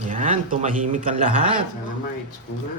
Yan, tumahimik ang lahat. Sana ma-hits ko nga.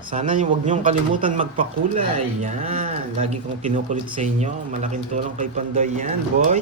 Sana huwag niyong kalimutan magpakulay. Yan, lagi kong kinukulit sa inyo. Malaking tulong kay Pandoy yan, boy.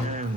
Yan.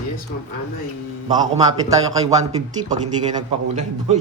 Yes, Ma'am Ana. Baka kumapit tayo kay 150 pag hindi kayo nagpakulay, boy.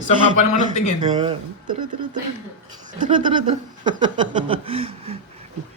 Sama pa naman ang tingin. Tara, tara, tara. Tara, tara, tara.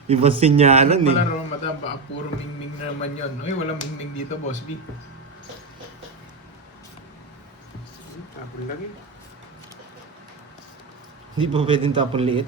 Ibang sinyalan eh. Wala rin, madam. Baka puro mingming na naman yun. Uy, walang mingming dito, Boss B. Tapon lagi. Hindi pa pwedeng tapon liit.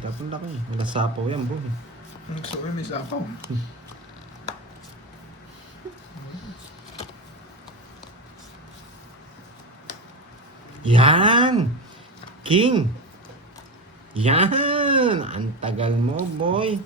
Tapon laki. Wala sapaw yan, boy. Sorry, may sapaw. Yan! King! Yan! Ang tagal mo, boy.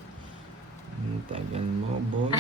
Ang tagal mo, boy.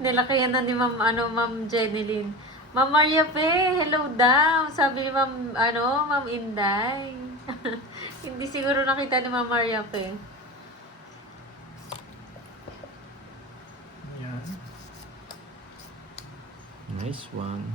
Nilakayan na ni Ma'am Jeneline. Ma'am Maria Pe, hello daw. Sabi ni Ma'am Inday. Hindi siguro nakita ni Ma'am Maria Pe. Yan. Nice one.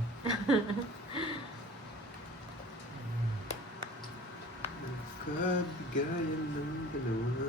Kabigayan ng dalawa.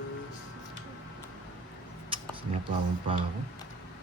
Sinapawan pa ako.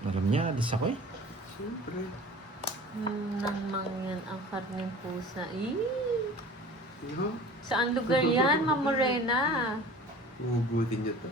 Alam niya, alis ako eh. Siyempre. Nang mangyan ang karneng pusa. Yo, Saan lugar yan, Ma'am Morena? uhugutin niyo to.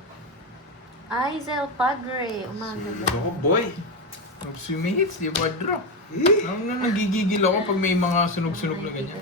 Aizel Padre. Umaga ba? Ako, boy. Mag-swimming-hits, di ba, draw? Eh, Nagigigil ako pag may mga sunog-sunog na ganyan.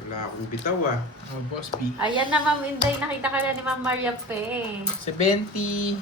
wala akong bitaw ah. Oh, Boss B. Ayan na, Ma'am Inday. Nakita ka na ni Ma'am Maria Pe. 70.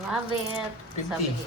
Love it. 50. Sabi ni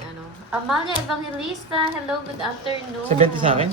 Amalia Evangelista. Hello, good afternoon. 70 sa akin?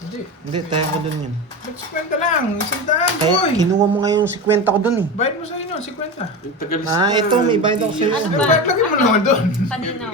Hindi. Hindi, tayo ko dun yun. Mag-50 lang. 100, Kaya boy. kinuha mo nga yung 50 ko dun eh. Bayad mo sa inyo, 50. Yung tagalis Ito, may bayad ako sa'yo. Ano Ano ba? ba? Lagyan mo naman doon. Kanino?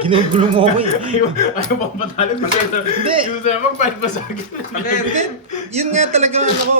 Ginugulo mo ako eh. Ano bang patalo? Hindi. Yung sa magbayad pa sa akin. Hindi, yun nga talaga ano ko.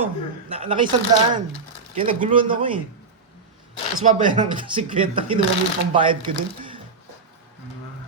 Nakisandaan. Kaya naguluhan ako eh. Tapos babayaran ko ng 50, kinuha mo yung pambayad ko dun.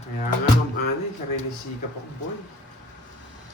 Kaya nga, Ma'am Ana, sarili sikap ako, boy.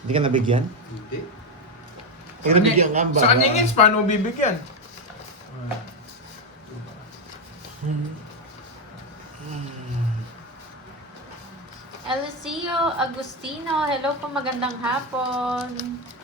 Hindi ka nabigyan? Hindi. Kaya nabigyan ka ba? Sa kanya ngins, paano mo bibigyan? Eliseo Agustino. Hello po, magandang hapon.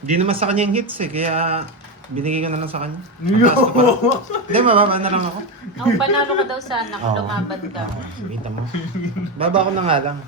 Hindi naman sa kanya yung hits eh, kaya binigay ko na lang sa kanya. Mataas ka pa. Hindi, mababa na lang ako. Oh, panalo ka daw sana kung lumaban ka. Kita mo. Baba ko na nga lang.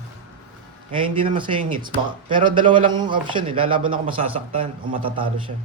Eh, hindi naman sa yung hits. Pero dalawa lang yung option eh. Lalaban ako masasaktan o matatalo siya.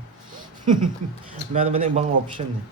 Wala naman yung ibang option eh.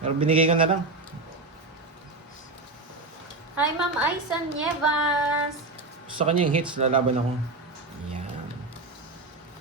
Pero binigay ko na lang. Hi, Ma'am Aisan Nievas. Sa kanya yung hits, lalaban ako. Yan.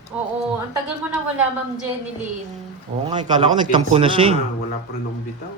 Oo, ang tagal mo na wala, Ma'am Jeneline. Oo nga, kala ko nagtampo na siya eh. Wala pa rin akong bitaw.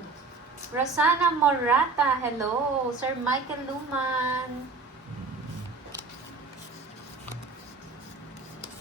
Rosana Morata. Hello. Sir Michael Luman.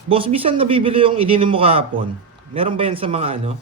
Boss, bisan nabibili yung ininom mo kahapon? Meron ba yan sa mga ano?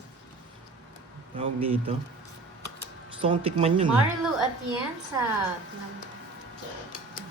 Tawag dito. Gusto kong tikman yun eh. Marilu Atienza.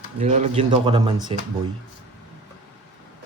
Nilalagyan daw ko naman si boy.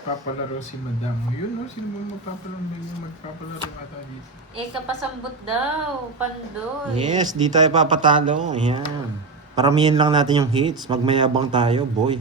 Papalaro si Madam. Yun, no? Sino ba magpapalaro? May magpapalaro ata dito. Kapasambot daw. Pandoy. Yes, di tayo papatalo. Yan. Paramihan lang natin yung hits. Magmayabang tayo, boy.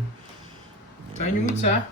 Saan yung hits, ha?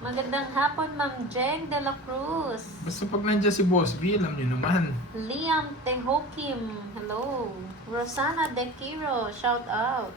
Magandang hapon, Ma'am Jen de la Cruz. Basta pag nandiyan si Boss B, alam nyo naman. Liam Tehokim. Hello. Rosana De Quiro. Shout out.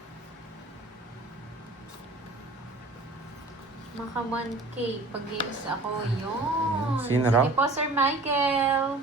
Maka 1K pag games ako. Yun. Sino raw? Sige po, Sir Michael.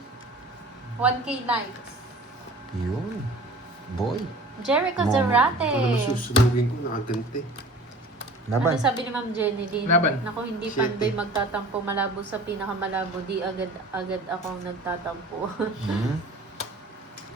1K likes. Yun. Boy. Jericho Mo- Zarate. Ano susunugin ko, nakaganti. Laban. Ano sabi ni Ma'am Jenny din? Laban. Naku, hindi Shit, pandoy magtatampo. Malabo sa pinakamalabo. Di agad akong nagtatampo. Hmm?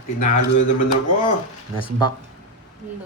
Tinalo na naman ako. Nice back.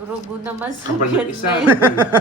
Rugo naman sa Kapal ng isa.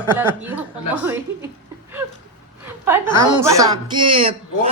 Lagyo ko mo eh. Paano Ang ba? sakit! Oh!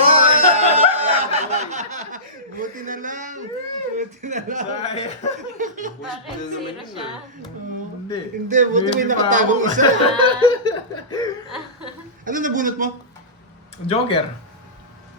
Buti na lang. Buti na lang. Sayang. Bakit zero siya? Hindi. Hindi, buti may nakatagong isa. Ano nabunot mo? Joker.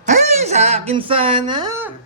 Ay, sa akin sana.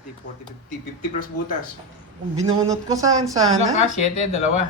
30, 40, 50, 50 plus butas. Kung binunot ko sa akin Ilang ka? sana. 7, dalawa.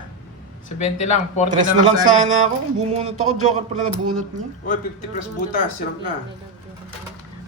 70 lang, 40 Tres na na lang sa akin. sana ako. Kung bumunot ako, Joker pala nabunot niya. Uy, 50 plus butas. Silang ka.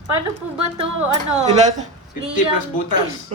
Paano po ba to? Ano? Ilan? 50 plus butas.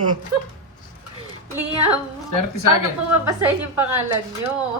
Liam, 30 sa paano akin. po babasahin yung pangalan nyo?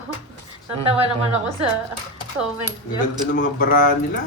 Natawa naman ako sa comment Ang nyo. ganda ng mga bra nila.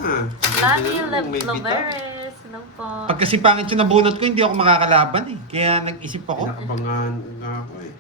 Lani May bitaw. Loveres. Ano po? Pag kasi pangit yung nabunot ko, hindi ako makakalaban eh. Kaya nag-isip ako. Pinakabangan nga ako eh.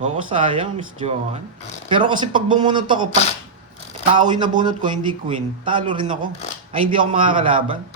Oo, sayang, Miss Johan. Pero kasi pag bumunot ako, pag tao yung nabunot ko, hindi queen, talo rin ako. Ay, hindi ako makakalaban.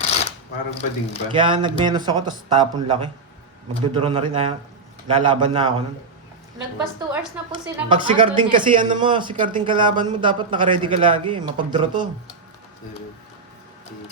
Parang bading ba? Kaya nag-menos ako, tapos tapon laki. Magdodraw na rin, lalaban na ako nun. Nagpas 2 hours na po sila. Pag si Ma'am Carding Antoinette. kasi ano mo, si Carding kalaban mo, dapat naka-ready ka lagi. Mapag-draw to. 7, 8,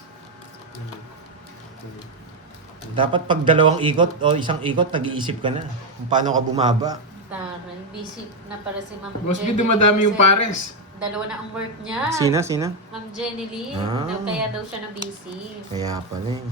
9. Dapat pag dalawang ikot o isang ikot, nag-iisip ka na kung paano ka bumaba. Taray, busy na para si Ma'am Boss B, Jenny. dumadami yung Kasi pares. Dalawa na ang work niya. Sina? Ma'am Jenny Lee. Ah. Kaya daw siya na busy. Kaya pala eh.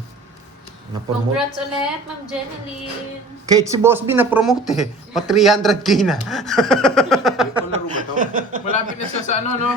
Na-promote. Congrats ulit, Ma'am Jenny Lee. Kahit si Boss B na-promote eh. Pa 300k na. May palaro ba to? Malapit na siya sa ano, no?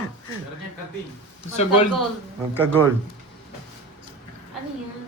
Sa Magka-gold. gold. Magka-gold. Ano yan?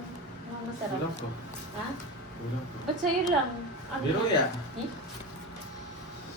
Mga masarap. Ulam ko. Ha? Ba't sa'yo lang? Ano? Biro ya. Eh?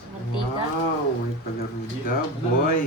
Mantika? Wow, may palaro daw, boy.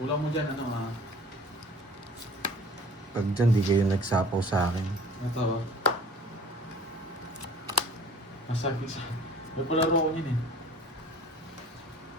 Ulam mo dyan, ano ah. Pag dyan, di kayo nagsapaw sa akin. Ito. Masakit sa... May palaro ako yun eh.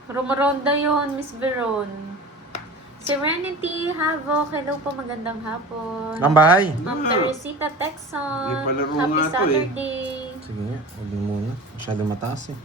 Rumoronda yun, Miss Veron. Serenity Havoc, hello po, magandang hapon. Ang bahay. Ma'am Teresita Texon, May palaro happy nga to eh. Saturday. Sige nga, huwag mo muna. Masyado mataas eh.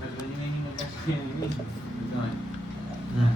Lagyan nyo na yung magkasya. Ito nga.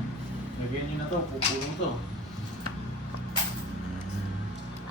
Lagyan nyo na to, pupulong to.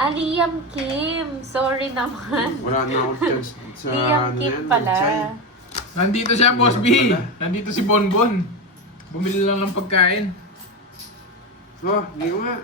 Liam Kim, sorry naman. Wala na akong chance sa Liam ano Kim yan, pala. Chay. Nandito siya, Boss B. Nandito si Bonbon. Bumili lang ng pagkain. Oh, hindi ko nga.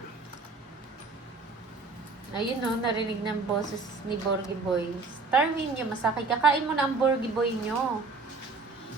Ayun no, narinig ng boses ni Borgie Boy. Starving niyo, masakit. Kakain mo na ang Borgie Boy nyo.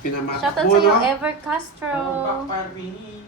Pinamatak Shoutout mo, sa'yo, no? Ever Castro. Backpari.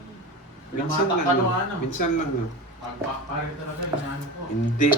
Minsan lang, Pinamatak no? ka ano. Minsan lang, no? Backpari talaga, inaano ko. Hindi.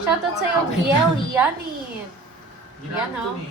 Shoutout sa'yo, Biel Yanit. Ginamit Yan, ko oh. ni.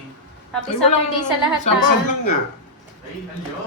Happy Ay, walang Saturday sa lahat sabaw. Minsan ha. lang nga. Ay, alyo.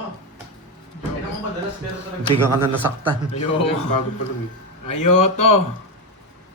Kailan mo madalas pero talaga. Hindi ka na nasaktan. Ayo. Bago pa lang eh. Ayo to.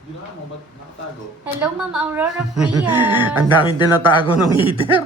Hindi na mo, ba't nakatago? Hello, Ma'am Aurora Fria. Ang daming tinatago ng heater.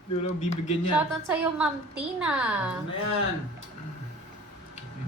Hindi ko lang bibigyan niya. Shoutout sa'yo, Ma'am Tina. Ano na yan?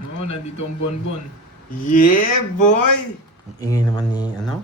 Oo, nandito ang Bonbon. Yeah, boy! Ang ingay naman ni, ano?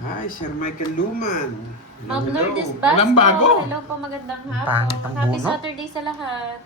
Hi, Sir Michael Luman. Ma'am Hello. Lourdes Basco. Walang bago. Hello po, magandang Pangit hapon. ang Happy bunot. Saturday sa lahat.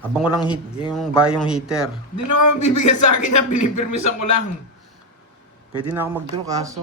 Abang walang hit, yung bayong heater. Hindi naman bibigyan sa akin yan, pinipirmisan ko lang. Pwede na ako mag-draw kaso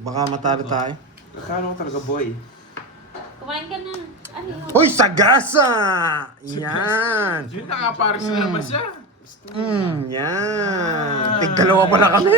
baka matalo tayo. Akala ko talaga, boy. Kumain ka na. Ano yun? Hoy, sagasa! Yan! Yun, nakaparis na naman siya. Yan! Tig-dalawa pala kami!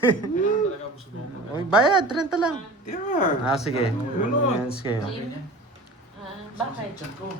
Talaga gusto mo mag- Hoy, bayad, 30 lang. Yeah. Ah, sige. Lunod. Yan, sige. Ganyan. Bakit? Chan ko.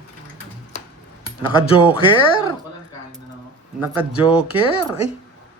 Naka-joker! Ako pala, kain na ako. Naka-joker! Ay!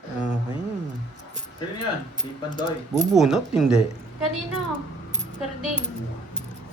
Okay. Sino yan? Kay Pandoy. Bubunot? Hindi. Kanino? Karding.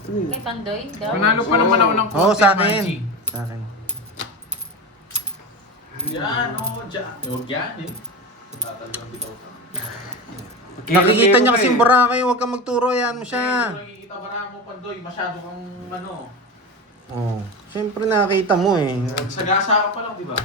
Kay Pandoy? Daw? Panalo pa naman ako ng Oo, konti, sa akin. Margie. Sa akin. Yan, oo, dyan. Huwag yan eh. Wala talagang bitaw ka. Nakikita niya kasi yung Boracay, huwag kang magturo, yan mo siya. Kung nakikita bara mo, Pandoy, masyado kang ano. Oh, siyempre nakita mo eh. Sagasa ka pa lang, di ba?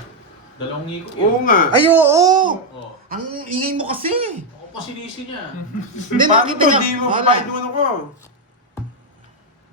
Dalawang ngiko Oo nga. Ay, oo! Oo. Ang ingay mo kasi. Ako pa sinisi niya. Hindi, Paano nakita to? niya. Hindi mo Wala. bayad naman ako.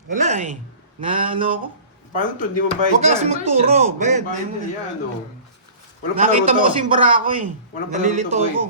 Wala eh. Na ano ako? Paano to? Hindi mo bayad Huwag ka kasi yan. magturo. Bayad. Bayad Ayun. yan, ano. Walang palaro Nakita mo to. kasi yung Barako eh. Walang palaro Nalilito to, boy. ako.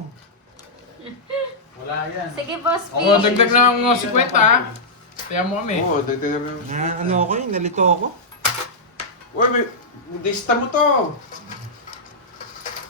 Wala yan. Sige, Boss P. Oo, dagdag na ang 50 ah. Kaya mo kami. Oo, dagdagan mo. Ano ako nalito ako. Uy, may lista mo to.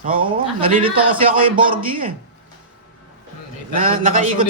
Oo, nalilito kasi ako yung Borgie eh. Nakaikot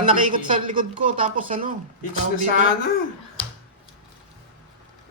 nakaikot sa likod ko tapos ano. Hits tawag na dito? sana.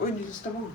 Uy, nilista mo.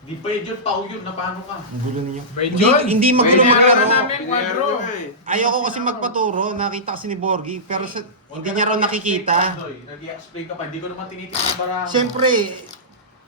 Di pa yun, pao yun, na paano ka? Ang gulo ninyo. Bay Hindi, John! hindi magulo Bay, maglaro. meron namin. Pinayaro Quadro. na eh. Ayoko kasi magpaturo, nakita kasi ni Borgie, pero hindi niya raw nakikita. Nag-i-explain ka pa, hindi ko naman tinitingnan bara. Siyempre,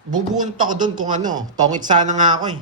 bubunt ako doon kung ano, tongit sana nga ako eh.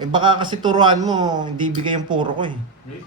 Eh baka kasi turuan mo, hindi bigay yung puro ko eh. Eh,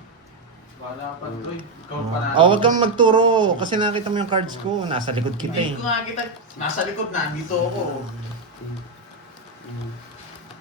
wala pa to eh. Ikaw pa na. Oh, wag kang magturo kasi nakita mo yung cards ko, nasa likod kita eh. Hindi ko nga kita, nasa likod na, dito ako.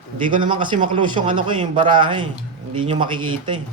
Hindi ko naman kasi maklose yung ano ko yung baraha eh. Hindi nyo makikita eh.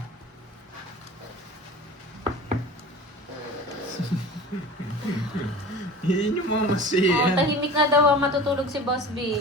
Yun yung mga masaya. Oh, tahimik nga daw ang matutulog si Boss B.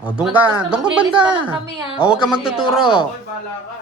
O, doon ka maglilista banda. lang kami, ah. O, wag ka magtuturo. Oy, bahala ka.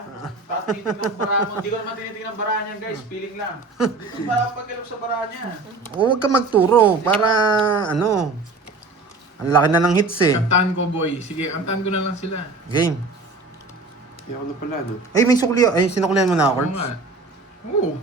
Tapos titignan ang bara mo. Hindi ko naman tinitingnan ang bara niya guys, feeling lang. Hindi ko para pagkalap sa bara niya. O, wag ka magturo para ano. Ang laki na ng hits eh. Kantahan ko, boy. Sige, kantahan ko na lang sila. Game. Hindi ako na pala, no? Ay, may sukli. Ay, sinuklihan mo na ako. Oo nga. Oo.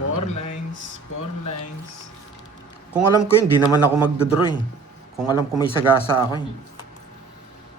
4 lines. 4 lines. Kung alam ko yun, di naman ako magdodraw eh. Kung alam ko may sagasa ako eh.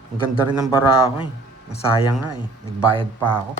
Ang ganda rin ng bara ako eh. Nasayang nga eh. Nagbayad pa ako.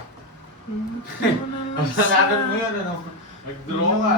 Kasalanan mo yun, ano? Nag-draw ka.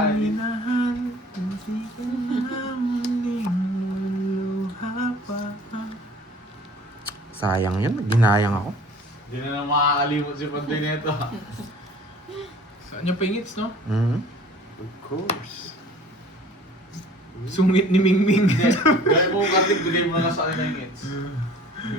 Sayang yun. Ginayang ako. Hindi na lang makakalimot si Pandoy nito. Saan yung pingits, no? Mhm. Of course. Sungit ni Mingming. Hindi, gaya mo karting, bigay mo na lang sa akin ng hits.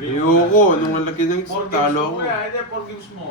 Ayoko, nung ang laki ng 4 games talo mo ako. kuya, hindi, 4 games mo.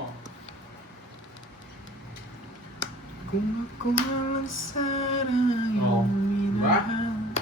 Kung ako lang sana Oo. yung Diba? minahal,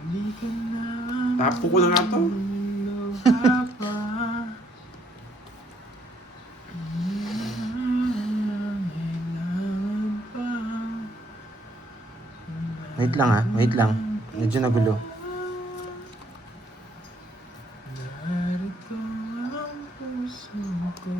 hindi ka na Tapo ko na nga to. luha pa. Kailangan pa. Wait lang ah. Wait lang. Medyo nagulo. Narito ang puso ko,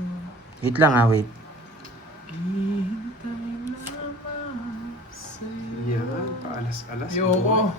Wait lang ah. Wait. hihintay lamang sa'yo. Yan, paalas-alas. Ayoko.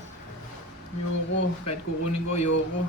Ayoko. Kahit kukunin ko, ayoko.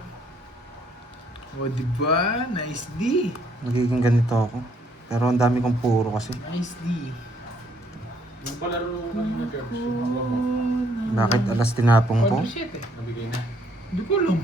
O, diba? Nice D. Magiging ganito ako. Pero ang dami kong puro kasi. Nice D. Yung palaro mo kanina, Kerbs, yung mga mo. Bakit alas tinapong ko? 4-7 eh. Nabigay na. Hindi ko alam.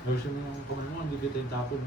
Ayusin mo yung kamay mo, hindi kita yung tapon.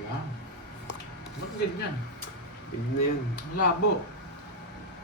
Yan. Ba't ganyan? Hindi na yan. Ang labo.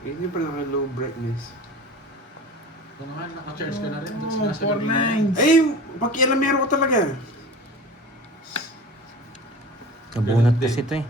Hindi pa naka-low brightness. Kung nga, naka-charge ka na rin. Tapos Oh, nasa 4 gabi na. lines. Ay, pakialamero ko talaga. Nabunot kasi ito eh.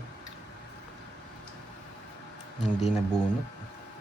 Hindi nabunot.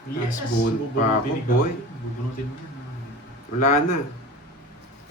Yes, Nasbunot pa ako, bubunutin ka. boy. Bubunutin mo yun. Wala na.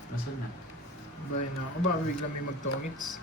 Nasaan na? Bay na ako. Baka bigla may magtongits.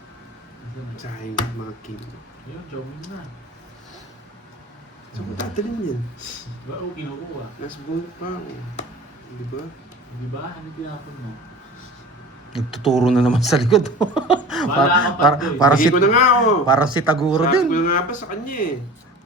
Nasaan na? Sayang mga king. Ayun, Joming na. So, matatalim yan. Diba, o kinukuha? Nasbunot pa ako. Di ba? Di ba? Ano tinapon mo? Nagtuturo na naman sa likod. Bahala ka pa doon. Parang si, Bigay ko na nga ako. parang si Taguro Sabi ko din. na nga ba sa kanya eh.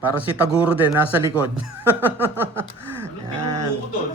Parang si Taguro din, nasa likod. Ano Yan. kinukuha doon?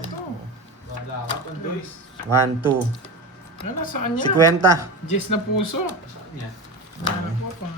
Bahala ka pa, Joyce. 1, 2. Ano, nasa kanya? 50. Jess na puso. Saan niya? Ano pa?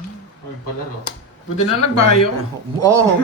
Ay, palaro. Buti na nagbayo. Oo,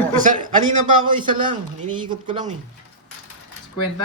kanina pa ako isa lang. Iniikot ko lang eh. 50.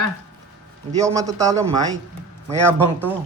Hindi ako matatalo, Mike. Mayabang to.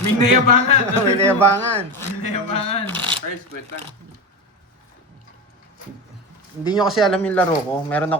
May nayabangan. May nayabangan. May nayabangan. Price, kwenta. Hindi nyo kasi alam yung laro ko. Meron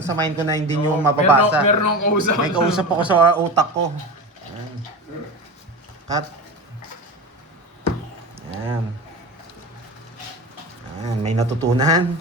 sa mind ko na hindi nyo mababasa. Meron akong kausap. May kausap ako sa utak ko. Ayan. Cut. Ayan. Ayan, may natutunan.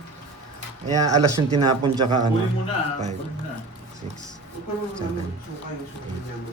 Kaya alas yung tinapon tsaka ano. Huli mo na. 5, Huli mo na. 6. Huwag pa naman naman. Suka yung suka niya mo.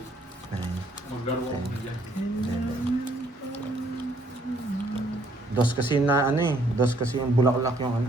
Maglaro ako dyan. Dos kasi na ano eh. Dos kasi yung bulaklak yung ano.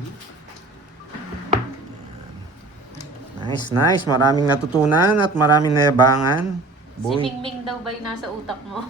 Nice, nice. Maraming natutunan at maraming nayabangan. Si Boy. Mingming daw ba yung nasa utak mo?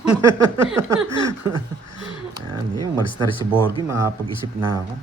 Ayan, umalis na rin si Borgie. Makapag-isip na ako.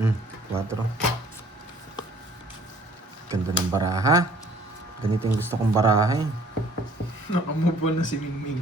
Hmm, 4. Ganda ng baraha. Ganito yung gusto kong baraha eh. Nakamove on na si Mingming.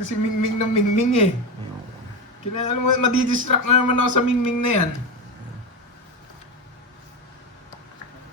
Kasi Mingming ng Mingming eh. Kaya alam mo, madidistract na naman ako sa Mingming na yan.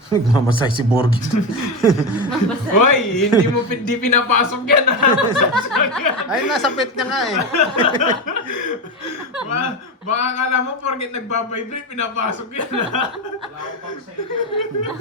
Nagmamasay si Borgie. Hoy, hindi pinapasok yan ha. Ay, nasa pet niya nga eh. Baka akala mo porket nagbabibrate, pinapasok yan ha. Wala akong pang sa inyo.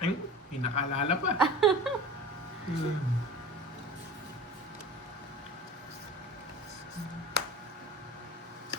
Ay, pinakalala pa.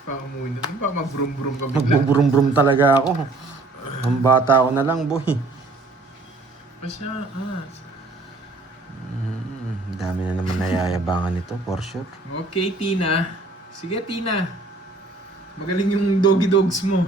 Pa umuwi na din, pa mag-brum-brum ka bigla. Nagbuburum-brum talaga ako. Ang bata ko na lang, boy. Pasya, Dami na naman nayayabangan ito, for sure. Okay, Tina. Sige, Tina. Magaling yung doggy dogs mo.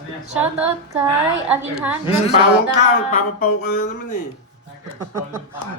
Ano yan? Shoutout kay Alejandro Pawang ka, Sada. papapaw ka na naman eh.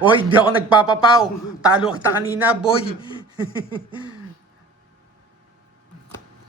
Oy, hindi ako nagpapapaw. Talo kita kanina, boy.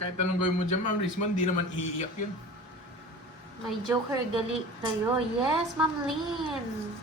Kahit anong gawin mo dyan, Ma'am Risman, di naman iiyak yun. May joker gali kayo. Yes, Ma'am Lynn.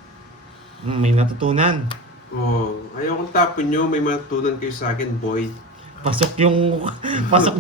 May natutunan. Oh, ayaw kong tapon nyo, may matutunan kayo sa akin, boy. Pasok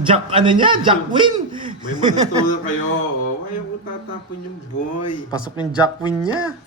Jack, ano niya, Jack Win. May matutunan kayo. Oh, ayaw kong tatapon yung boy. Pasok yung Jack Win niya.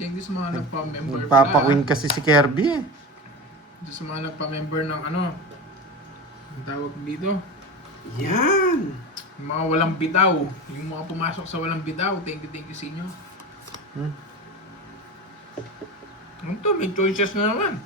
Thank you sa mga nagpa-member Nagpapakwin kasi si Kirby eh. Ito sa mga nagpa-member ng ano, ang tawag dito, Yan! yung mga walang bitaw. Yung mga pumasok sa walang bitaw, thank you sa inyo. Ano to, may choices na naman.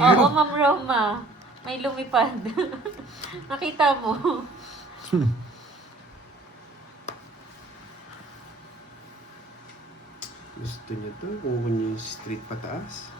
Oo, Ma'am Roma. May lumipad. Nakita mo. Gusto niyo to? Kukunin niyo yung street pataas?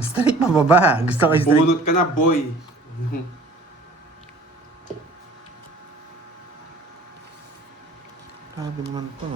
Straight mababa. Gusto ko yung straight. Bunot ka na, boy! Grabe naman to.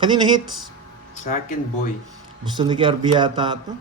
Kanina hits. Sa akin, boy. Gusto ni Kirby yata to.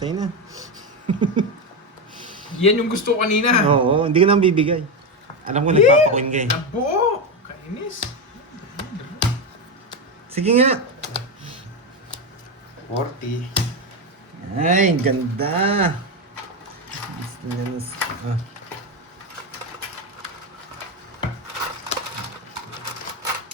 Sa'yo na. Yan yung gusto ko kanina. Oo, hindi ko na bibigay. Alam ko nagpapakwin ka eh. Nabuo! Kainis. Sige nga. 40. Ay, ganda.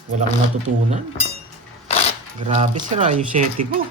Wala kang natutunan. Grabe, sira yung 7 ko.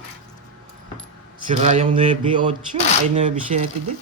Sira yung 9-8. Ay, 9-7 din.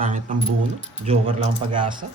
Pangit ng buno. Joker lang ang pag-asa.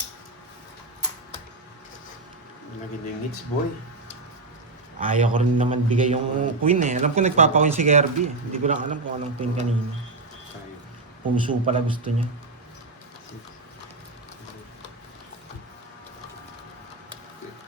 Lagi na yung hits, boy. Ayaw ko rin naman bigay yung queen eh. Alam ko nagpapa-queen si Kirby eh. Hindi ko lang alam kung anong queen kanina. Tayo. Pumso pala gusto niya.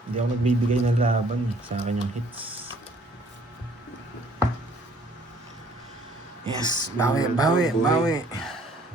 Hindi ako nagbibigay ng laban eh. Sa akin yung hits. Yes, bawi.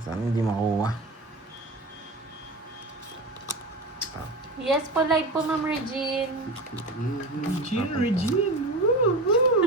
Sana hindi makuha. Yes po, live po, Ma'am Regine. Regine. Woo, woo.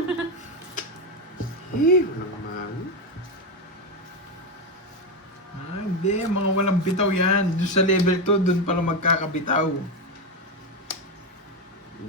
Walang kamahal. Hindi. Mga walang bitaw yan. Doon sa level 2, doon pala magkakabitaw.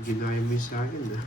Ginaya mo yung sa akin, ha?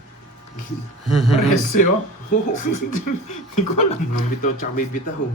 Pares oh. Hindi ko alam. Mga bitaw tsaka may bitaw.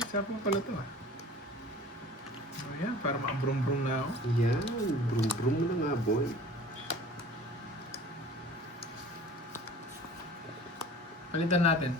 Isa pa pala to ah. Ayan, para makabrum-brum na ako. Yan. Brum-brum mo na nga, boy. Palitan natin.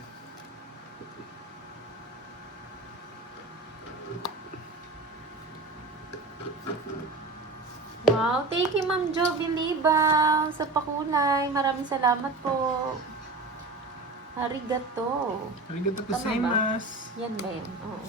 Wow, thank you Ma'am Joby Libaw sa pakulay. Maraming salamat po. Arigato. Arigato Tama ba? gozaimasu. Yan ba yun? Oo.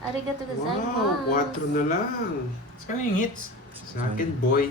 Arigato Wow, gozaimasu. 4 na lang. Sa kanya yung hits. Sa akin, boy.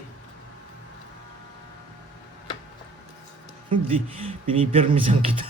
Hindi, pinipirmisan kita.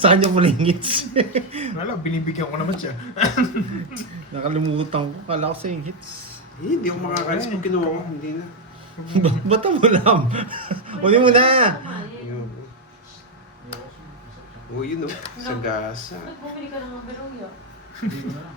Sa kanya pala yung hits. Wala, binibigyan ko naman siya. Nakalimutan ko, kala ko sa yung hits. Hindi ako makakalis pag kinuha ko. Hindi na. Ba't mo lang? Uli mo na! Yun. Oh, yun oh. Sagasa. Bumili ka ng beluyo. Hindi ko na lang.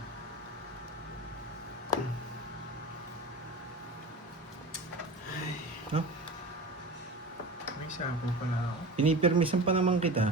May sapo pala ako. Pinipirmisan pa naman kita.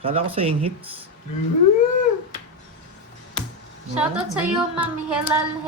Kala ko sa yung hits. Shoutout sa iyo, Ma'am Helal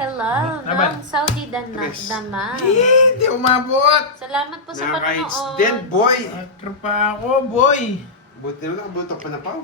Naman. ng Saudi Yes. Dama. Hindi umabot! Salamat po sa panonood. Nakaka-extend, boy. Akra pa ako, boy! Buti na lang, butok pa na pa.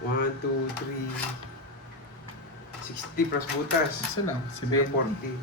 1, 2, 3. 60 plus butas. Isa lang. Si May 40.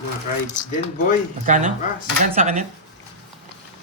Nakaka-extend, boy. Magkano? Lakas. Magkano sa akin yan?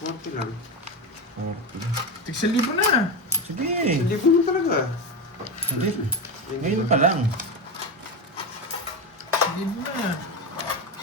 40 lang. Tig 1,000 na. Sige. Hindi ko mo talaga. Hindi. Ngayon pa lang. 1,000 na.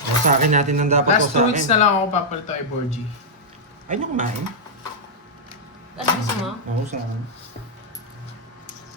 O, sa akin natin ang dapat Last o sa 2 weeks akin. na lang ako papalito kay Borgie. Ayaw nyo kumain? Ano gusto mo? Oo, sa akin.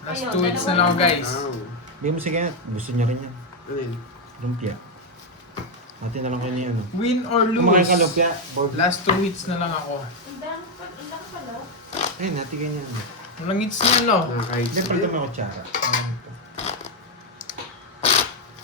Last Ayun, 2 weeks na dalawa lang ako, na. guys. Wow. Bigyan mo sige. Gusto niya rin yan. Ano yun? Lumpia. Natin na lang kayo ni ano. Win or Kumain ka lose. lumpia. Last 2 weeks na lang ako. Ang dami pala. Ayun, natin ganyan. Walang hits niya, lo. Hindi, Nakaka-extend. palitan mo ako tsara.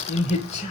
In-hit siya.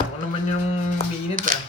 Ako naman yung mainit ah.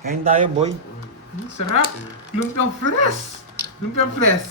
Kain tayo, boy. Sarap! Lumpiang fresh! Lumpiang fresh!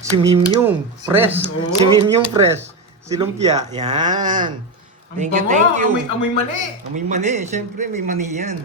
Si Mimyong. Fresh. Oo. Si Mimyong fresh. Si Lumpia. Yan. Ang Thank you, bango! thank you. Amoy mani! May mani. Siyempre, may mani yan.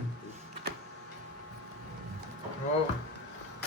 Oh.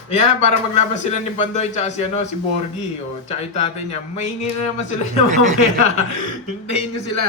Yeah, para maglaban sila ni Pandoy tsaka si, si Borgie o tsaka yung tatay niya. Maingay na naman sila yung mamaya. Hintayin nyo sila.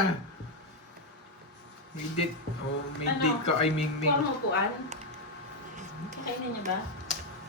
May date. Oh, may Ano? date ka ay Ming Ming. Kung upuan? Kainin niyo ba?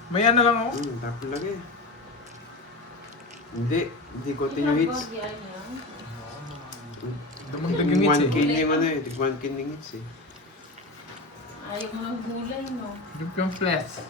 Maya na lang ako. Tapos lang eh. Hindi continue hits. Dumagdag yung hits 1K eh. na yung ano eh. 1K na yung hits eh. Ayaw mo ng gulay, no? Lumpiang flesh.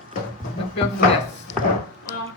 Lumpiang flesh. Ah,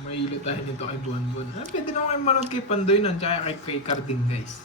Mailo tayo nito kay Bonbon. Pwede naman kayo manood kay Pandoy nun tsaka kay Carding guys.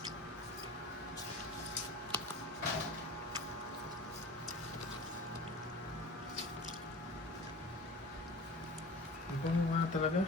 Ang nga talaga.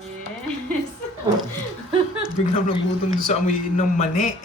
yes. Biglang nagutom doon sa amoy ng mani.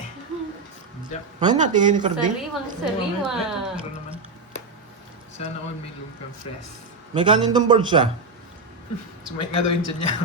Jack. Ayun natin ngayon ni Carding. Sariwang sariwa. Ito, naman. Sana all may lumpiang fresh. May kanin doon board siya. Sumayit nga daw yung tiyan niya. Oo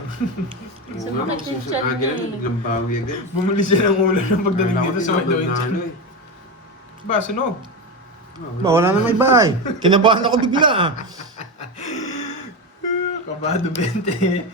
nga, Sumakit yung susunod tiyan agad niya eh. biglang bawi agad. Bumili siya ng ulan ng pagdating Akala ko dito, sumayit daw yung tiyan. tinapon na ano eh. Ba, sunog? Ba, wala na may bahay. Kinabahan ako bigla ah. Kabado 20.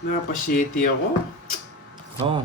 Napasyete ako. Oo.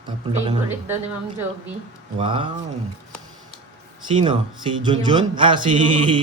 Tapon lang Favorite daw ni Ma'am Joby. Wow. Sino? Si Junjun? Ah, si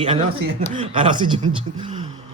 ano? Si ano? Ano si Junjun?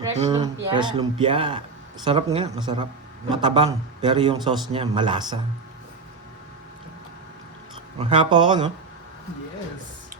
Fresh lumpia. Fresh lumpia. Sarap nga, masarap. Matabang, pero yung sauce niya malasa. Hapo ako, no? Yes.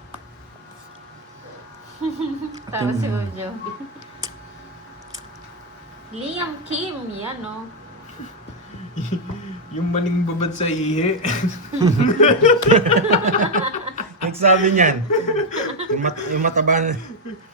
Tapos si Ma'am Joby. Liam Kim, yan no. Yung maning babad sa ihi. Nagsabi niyan. Yung mataba na.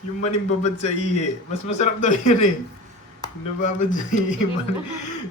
Yung maning babad sa ihi. Mas masarap daw yun eh. Yung nababad sa ihi.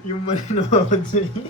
Yung maning nababad sa ihi.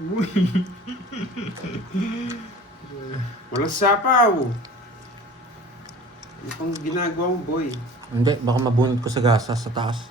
Uy. Walang sapaw. Ano pang ginagawa mo, boy? Hindi, baka mabunot ko sa gasa sa taas.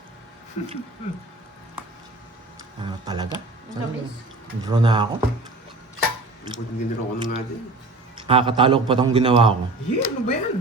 Ah, talaga? Ang tamis. Draw na ako. Buti hindi nila ako na nga din. Kakatalo ko pa itong ginawa ko. Yeah, ano ba yan?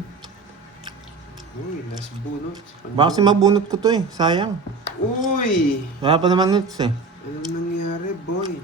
Uy, last bunot. Baka kasi mabunot ko to eh. Sayang. Uy! Wala pa naman hits eh. Anong nangyari, boy?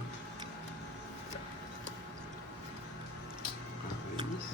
Kakainis.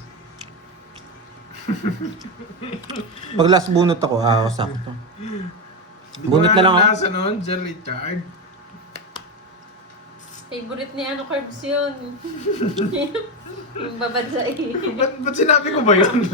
Pag last bunot ako, sakto. Di Bunot ko na lang ako. nasa noon, John Richard. Favorite ni ano, Curbs yun. Yung babad sa Ba't sinabi ko ba yun?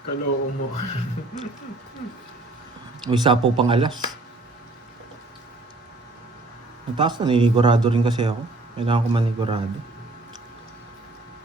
Kaloko mo. May sapo pang alas. Ang taas na, ninigurado rin kasi ako. Kailangan ko manigurado.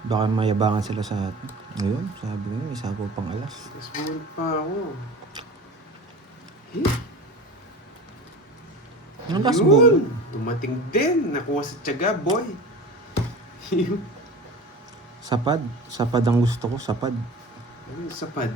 Baka mayabangan sila sa atin. Ngayon, sabi ko may sapo pang alas. Last bunot pa ako. Ang last Yun! bunot. Dumating din. Nakuha sa tiyaga, boy. Yun. Sapad. Sapad ang gusto ko. Sapad. Ano yung sapad?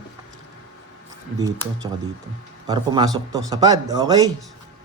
Dito, tsaka dito. Para pumasok to. Sapad, okay.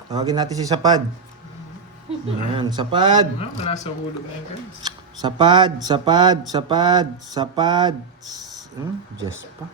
Tawagin natin si Sapad. Yan, Sapad. Wala sa hulog na yun, guys. Sapad, sapad, sapad, sapad. Just pa.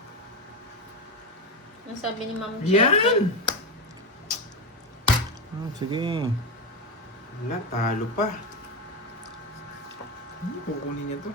Ang sabi ni Ma'am Yan! Sige. Wala, talo pa. Hindi kukunin niya to.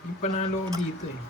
Yung panalo ko dito eh.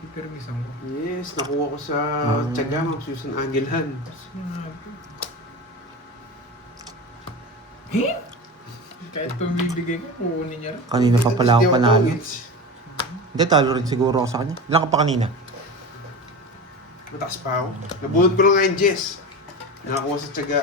Ipermisan ko. Yes, nakuha ko sa tiyaga, Ma'am Susan Angelhan. Sinabi. Eh? Kahit tumibigay ko, kukunin niya rin. Kanina pa pala ako Hindi panalo. tongits. Hindi, talo rin siguro ako sa kanya. Ilan ka pa kanina? Mataas pa ako. Nabunod ko lang nga yung Jess. Nakakuha sa tiyaga.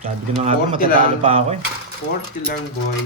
Sabi ko na nga ba, 40 matatalo lang. pa ako eh. 40 lang, boy.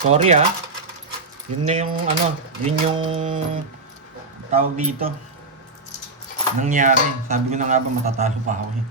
Sorry Yun na yung yun yung tawag dito. Nangyari. Sabi ko na nga ba, matatalo pa ako eh.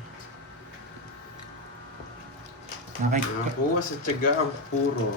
Nakakuha sa tiyaga ang puro.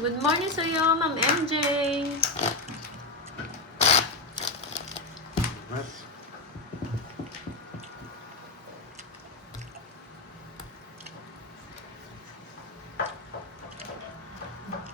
Good morning sa'yo, Ma'am MJ. What?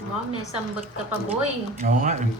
Wow, may sambot ka pa, boy. Oo nga eh.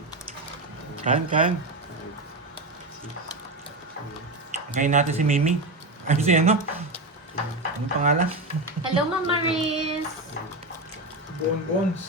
Kain. Kain natin si Mimi. Ay, si ano? Anong pangalan? Hello, Ma'am Maris. Bonbons.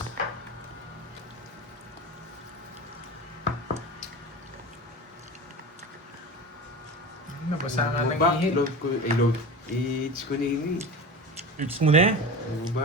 Nabasa nga ng Bumaba, ihi. load ko, load. It's ko na ini. It's mo na eh. Bumaba.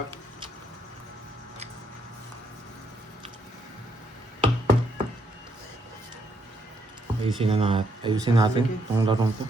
Ayusin natin itong larong to.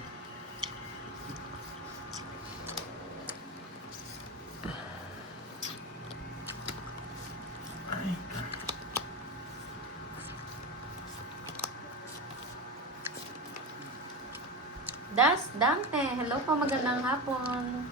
Das Dante. Hello po, magandang hapon.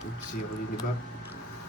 Oops, ako yun, diba?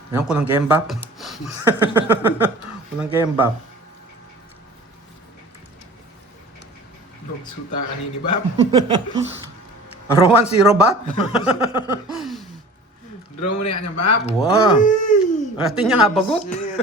Ngayon ko ng kembap. Kunang kembap. Dog suta kanini ba? Roman, zero bat? Draw mo na yan, Bab. Wow. Atin niya nga bagot. Shit.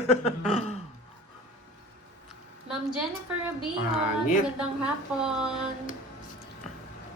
Ma'am Jennifer Rabion. Pangit. Magandang hapon.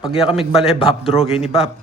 Pag iya kami gbale, bap, droge ni bap.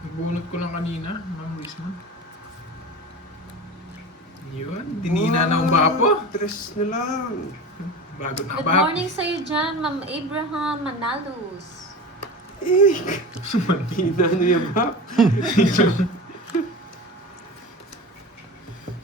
Nagbunot ko lang kanina, Ma'am Rizma. Yun, tinina na ang bapo. Tres na lang. Bago na Good bap. morning sa'yo dyan, Ma'am Abraham Manalos. Eh, mantina na yan ba?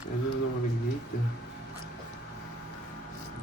Ano na kami dito?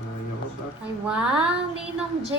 Ayaw ko ba? Ay, wow! Ninong J!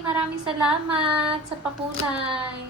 Maraming salamat sa pakulay.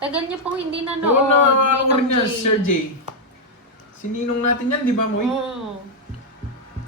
Tagal niyo pong hindi nanood, Oo na, ano ko rin Ninong yan, Sir J. Sininong natin yan, di ba, Moy? Mm.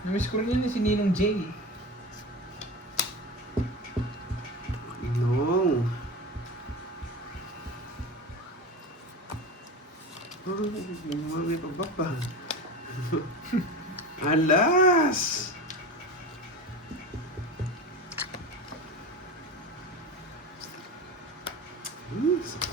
Namiss ko rin yan, si Ninong J. Tanong. May pababa. Alas!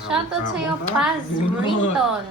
Shoutout sa'yo, Tama ba? Paz Brinton.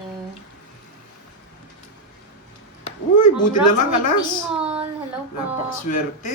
Uy, buti na lang, Rosemary alas. Tingol, hello po. Napakaswerte.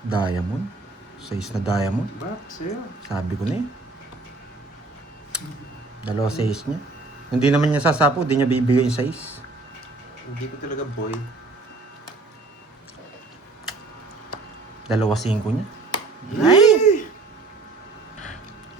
Diamond. Size na diamond. Bak, sa'yo. Sabi ko na eh. Dalawa size niya. Hindi naman niya sasapo, hindi niya bibigay yung size. Hindi ko talaga boy. Dalawa 5 niya. Ay!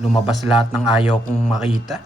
Lumabas lahat ng ayaw kong makita.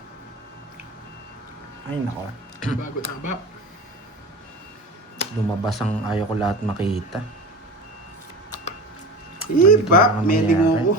Ay nako. Bago na ba? Lumabas ang ayaw ko lahat makita. Eh, Ganito Bak, lang ang mending mangyayari. mo.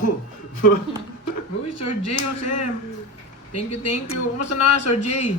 Uy, Sir J. Jose. Thank you. Kumusta na, Sir J?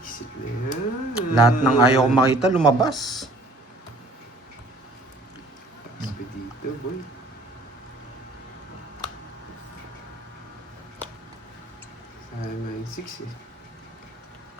Isip na yan. Lahat ng ayaw kong makita, lumabas. Sabi dito, boy. Sayang nga yung 6 eh.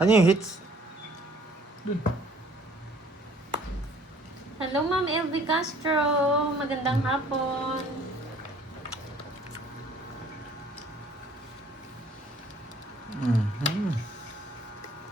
Ano yung hits? Hello, Ma'am Elvie Castro. Magandang hapon.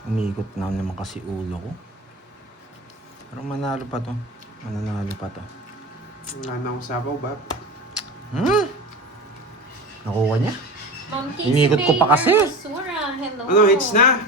Umikot na naman kasi ulo ko. Pero manalo pa to. Mananalo pa to. Wala na akong sabaw, Bak. Nakuha niya. Ma'am Casey Inikot ko pa kasi. Sura, hello. Ano, hits na?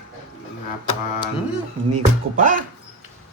Napaka... Umikot ko pa.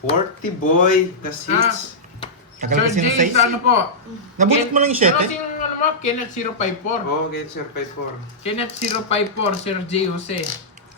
40, boy. Tas hits. Tagal Sir kasi J, ng size. sa ano po? Nabunot mo lang yung 7. Ano yung ano mo? Kenneth 054. Oo, okay, Sir Pet 4. Kenneth 054, Sir J. Jose.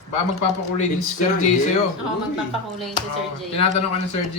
Baka magpapakulay din si It's Sir ka, J sa'yo. yes. Ako magpapakulay si Sir Oo, J. tinatanong ka ng Sir J.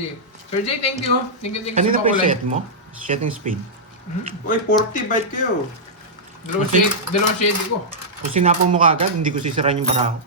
Sir J, thank you. Thank you Kanina sa pa yung pakulay. set mo? Setting speed. Uy, 40, bite kayo. Dalawang shade ko. Kung sinapo mo kagad, hindi ko sisirain yung bara ko.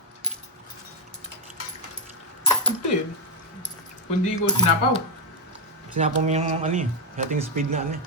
Hindi. Kundi ko sinapaw. Sinapo mo yung ano eh, setting speed na ano eh.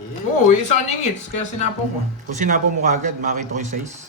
Yeah. Oo, isa kanya hits, kaya sinapaw ko. Kung sinapo mo kagad, makita ko yung size.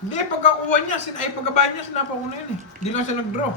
Hindi, pagkakuha niya, pagkabahan niya, sinapaw ko na yun eh. Hindi lang siya nag-draw.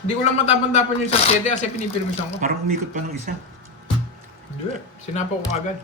Hindi ko lang matapan-tapan yung sa 7 kasi pinipirmisan ko. Parang umikot pa ng isa. Hindi, sinapaw ko agad.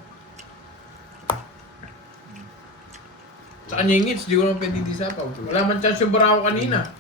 Sa kanya yung hits, di ko naman pwede di sapaw. Wala man chance yung bara ko kanina.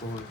4, 5,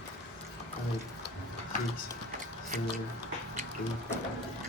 6, 7, 8,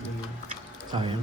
9, Sayang.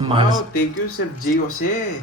10. Malas, Wow, thank you, Sir J. Jose.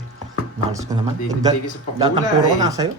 malas ko naman. Thank you sa pakulay. Lahat ng puro ko nasa'yo.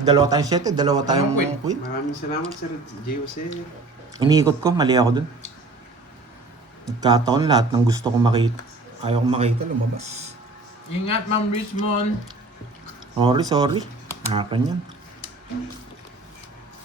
Dalawa tayong 7, dalawa tayong Queen. queen. Maraming salamat, Sir J. Jose. Iniikot ko, mali ako dun. Nagkataon lahat ng gusto ko makita. Ayaw ko makita, lumabas. Ingat, Ma'am Richmond. Sorry. Nakakan yan.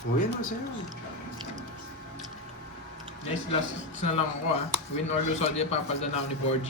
O, yan o, sa'yo. Guys, last na lang ako ah. Win or lose, all papalda na ako ni 4G.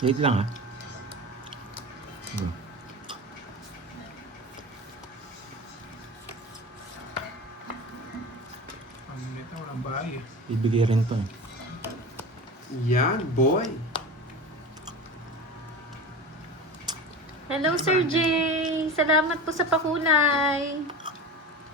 Wait lang ah. Ang nito, walang bahay eh. Bibigay rin to eh. Yan, boy. Hello, Sir J. Salamat po sa pakulay.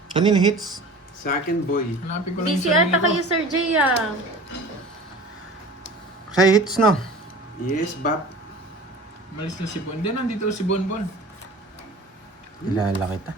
Kanina hits? Sa akin, boy. Hanapin ko lang Busy yung sarili ata ko. kayo, Sir J, ah. Siya hits no? Yes, Bap. Malis na si Bon. Hindi, nandito si Bonbon. Kilala kita.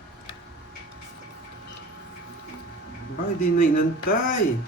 Ba, hindi na inantay.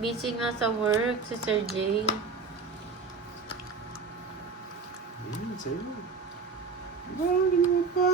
Busy nga sa work si Sir J. Yan, sa'yo. Ba, hindi mo pa.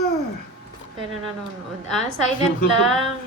Pero nanonood. Ah, silent lang.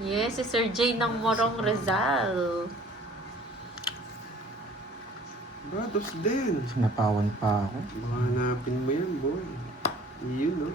Yes, si Sir J ng Morong Rizal. Ba, dos din. Sinapawan pa ako. Baka hanapin mo yan, boy. Yun, no?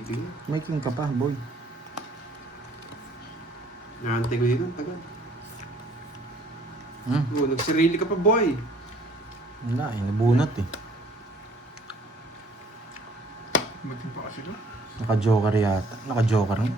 bibigyan. May king ka pa, boy. Naantay ko dito, ang tagal. Hmm. Oh, nagsarili ka pa, boy. Wala eh, nabunot eh. Mating pa kasi doon. Naka-joker yata. Naka-joker nga.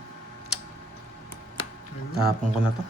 Tapon ko na to.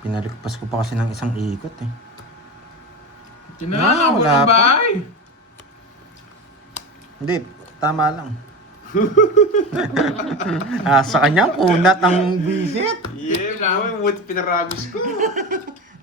Pinalipas ko pa kasi ng isang ikot eh. Tinanakabo wala ng pa. bahay. Hindi, tama lang. Sa kanya, kunat ang visit. Yeah, boy. What pinaragos ko.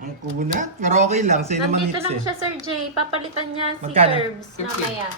Ang kunat, pero okay lang. Sa'yo naman Nandito hits lang eh. siya, Sir Jay. Papalitan niya si Magkano? Curbs mamaya.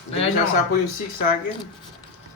Hindi Ayan yung- sasapo yung 6 sa akin.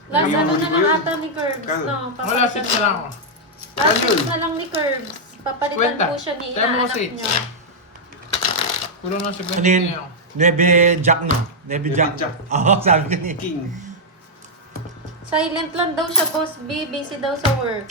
Last Ayan, ano na yun. lang ata ni Curbs, Kano? no? Wala, sit na lang ako. Last Ano yun? na lang ni Curbs. Papalitan Kwenta. po siya ni Tayo mo inaanak kasi. niyo. Puro na siya Ano yun? ganyan niya. Nebe Jack no? Nebe Nebe Jack. Jack. Oo, sabi ko ni King. Silent lang daw siya, Boss B. Busy daw sa work.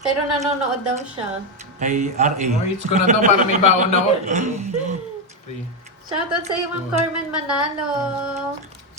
Pero nanonood daw siya. Kay RA. Oh, hits ko na to para may baon ako. Three. Shoutout sa iyo, Ma'am Carmen Manalo.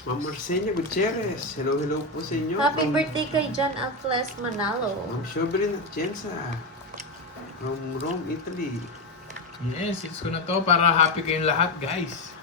Ma'am Marcenia Gutierrez. Hello, hello po sa inyo. Happy From- birthday kay John Alfles Manalo. Ma'am Shovelin Atienza. From Rome, Italy. Yes, hits ko na to para happy kayong lahat, guys.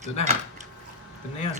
Ito na. Ito na yan.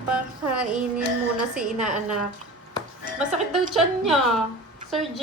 Pakainin muna si inaanak. Masakit daw tiyan niya, Sir J.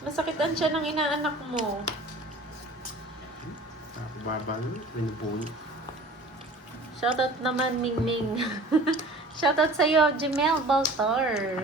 Masakit ang tiyan ng inaanak mo. Baba nun. May napuno. Shoutout naman, Ming Ming. Shoutout sa'yo, Jemel Baltar.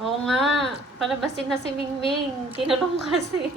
Oo nga, palabasin na si Ming Ming. Kinulong kasi.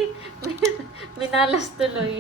Minalas tuloy.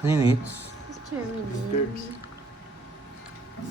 Ano yung hits? Curbs.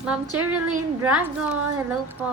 Ma'am Cherilyn Drago, hello po.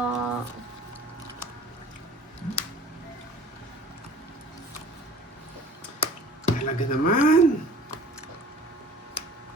Talaga naman.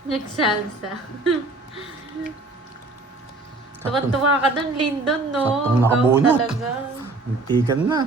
Nagsalsa. Tuwan-tuwa ka dun, Lindon, no? Saktong nakabunot. Ikaw talaga. Muntikan na.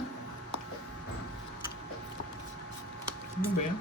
Ano ba yan?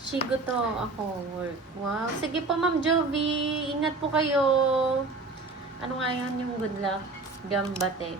Shigo to ako work. Wow. Sige po, Ma'am Jovi. Ingat po kayo. Ano nga yan yung good luck? Gambate.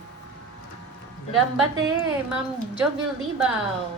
Gambate, Ma'am Jovi Libaw.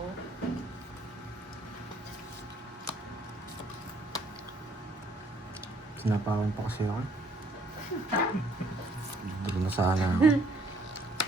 Sinapawan pa kasi ako. Dulo na sana ako.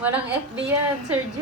Walang FB yan, Sir J.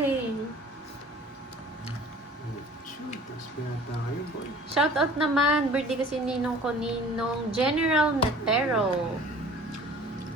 Shoot, tapos pinata kayo, boy. Shoutout naman. Birthday kasi ninong ko, Ninong General Netero.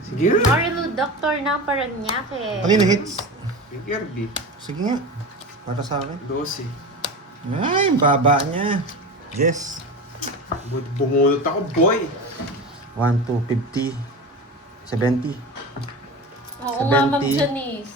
Sige nga. Marilu Doctor ng Paranaque. Ano yung hits? May Kirby. Sige nga. Para sa akin. 12. Ay, baba niya. Yes. Bumunot ako, boy. 1, 2, 50. 70. Oo nga, Ma'am 70. Janice.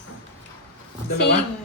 Dalawa? Same.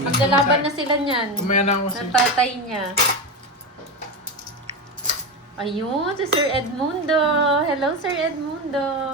Maglalaban na sila niyan. Tumaya na ako Ng tatay niya. Ayun, si Sir Edmundo. Hello, Sir Edmundo.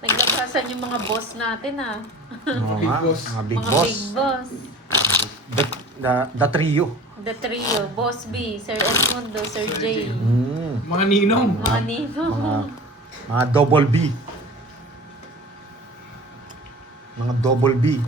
Naglabasan yung mga boss natin, ah. Oo Big nga, boss. Mga big Mga boss. big boss. The trio. The trio. Boss B, Sir Edmundo, Sir Sir J. J. Mga ninong. Mga nino. Mga double B. Mga double B.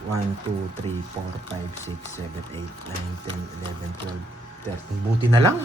One, 2, 3, 4, 5, 6, 7, 8, 9, 10, 11, 12, 13. Buti na lang.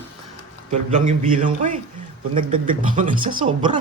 12 lang yung bilang ko eh. Kung nagdagdag ba ako ng isa, sobra.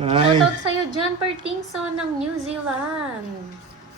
Ay. Shoutout sa'yo, John Pertingson ng New Zealand.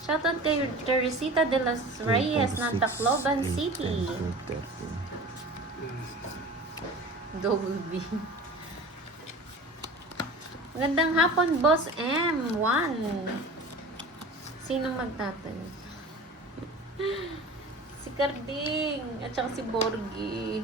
Shoutout kay Teresita de las Reyes ng Tacloban City. 13. Double B. Magandang hapon, Boss M1. Sinong magtatanong? Si Carding at saka si Borgie.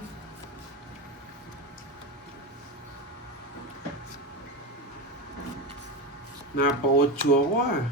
Napa-8 ako ah.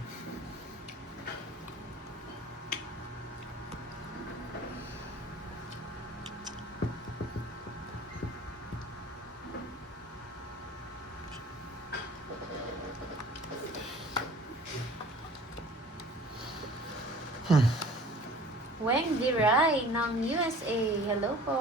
Weng Diray ng USA. Hello po.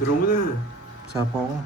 Draw mo na. Sapo ako.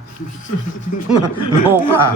Loko ka.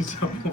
Isa mo.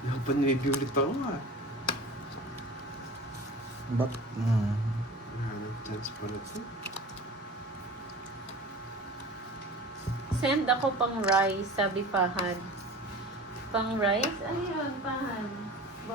Napan-review ulit ako ah. Ba't? Chance pala to. Send ako pang rice, sabi Pahan. Pang rice? Ano yun, Pahan?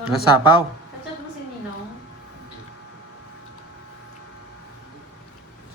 Nasapaw. Kachat mo si Ninong?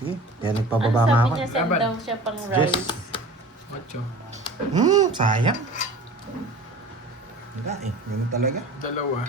Sige, kaya Ano nagpababa nga sabi ako. niya, send Laban. daw siya pang Yes. rice. 8. Sayang. Wala eh, ganun talaga. Dalawa.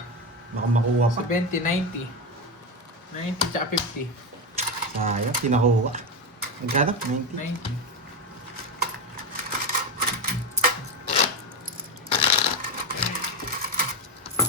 Baka makuha pa. 70, 90. 90 tsaka 50. Sayang, tinakuha. Magkano? 90. 90.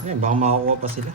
Ayun, baka makakuha pa sila.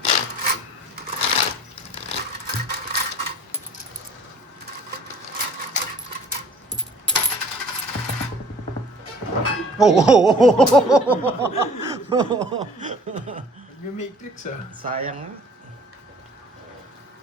Nag-matrix ah. Sayang nga.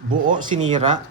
Buo sinira.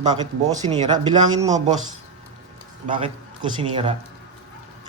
Bakit buo sinira? Bilangin mo, boss. Bakit ko sinira?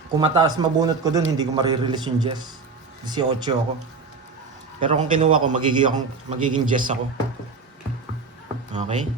Kung mataas mabunot ko dun, hindi ko marirelease yung Jess. 18 ako. Pero kung kinuha ko, magiging Jess ako. Okay?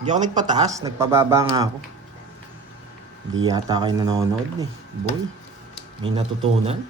Hindi ako nagpataas, nagpababa nga ako. Hindi yata kayo nanonood eh. Boy, may natutunan.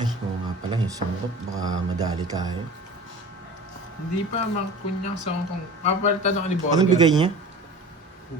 Oo nga pala, yung sambot. Baka madali tayo. Hindi pa makunyang sa Hong Kong. Papalitan ako ni Borga. Anong bigay niya?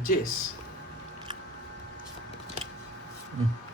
Jess.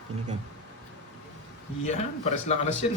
Pili ka. Yan, pares lang alas yan.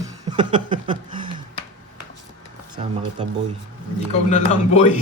Sama kita, boy. Ikaw na lang, boy.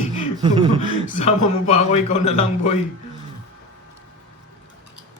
Sama mo pa ako, ikaw na lang, boy.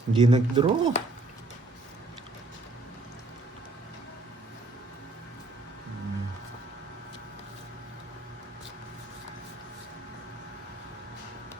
Hindi nag-draw.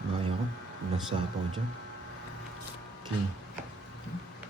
Ayaw ko. Nasa ako dyan. Okay.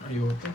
Ayoko.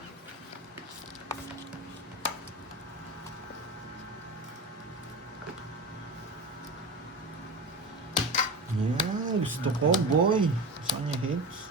Yan, gusto ko, boy. Gusto niya hits.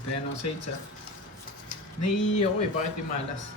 Tayan ako sa hits ah. Naiiyak ko eh, bakit yung malas?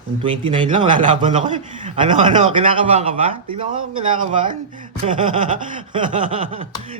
Kung 29 lang, lalaban ako eh. Ano, kinakabahan ka ba? Tingnan ko kung kinakabahan.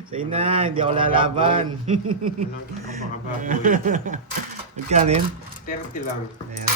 Say na, hindi ako lalaban. Walang kakababoy. Magkano yun? 30 lang. Ayan.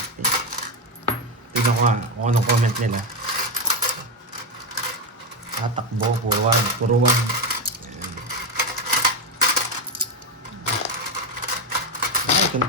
Tingnan ko nga kung anong comment nila. Takbo, puro one. Ayan.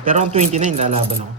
Pero ang 29, lalaban ako.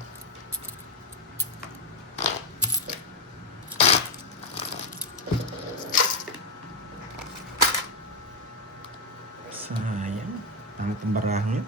Sayang. Tama itong barahang yun.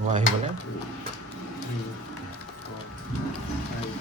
Wahi wala. 3, 4, 5,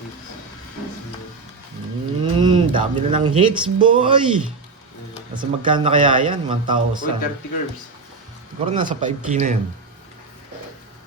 6, 7, Dami na ng hits, boy! 8. Nasa magkano na kaya yan? Uy, 1,000. 30 curves. Siguro nasa 5K na yan.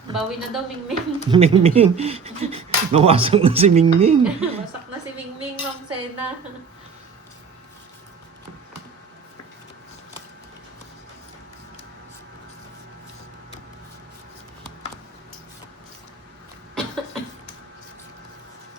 Bawi na daw, Mingming. Mingming. Nawasak na si Mingming. Wasak na si Mingming, Ma'am Sena.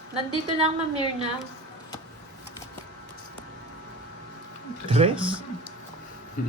Nandito lang, Ma'am Mirna. Tres?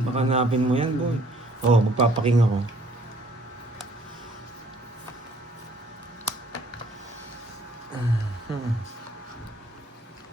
Baka hanapin mo yan, boy. Oh, magpapaking ako.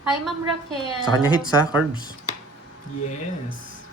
Hi, Ma'am Raquel. Sa kanya hits ha, carbs. Yes.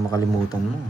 Makalimutan mo.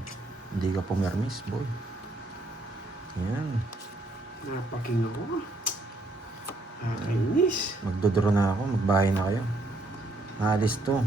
Hindi ka pumirmis, boy. Yan. Napaking ako. Nakakainis. Magdodoro na ako. Magbahay na kayo. Naalis to.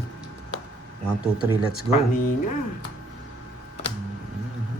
1, 2, 3, let's go. Paninga.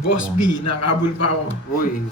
Boss B, nakabul pa ako. Uy.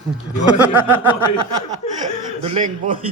Duleng, boy.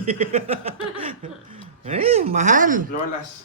Mahal. Lolas.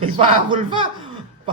Ipahabol pa.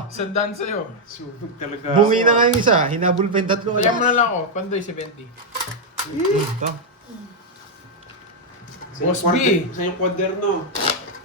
Sandaan sa'yo. Subog talaga. Bungi na nga yung isa. Hinabol pa yung tatlo. Kaya mo na lang ako. Pandoy 70. Ito. Boss B. Sa yung kwaderno.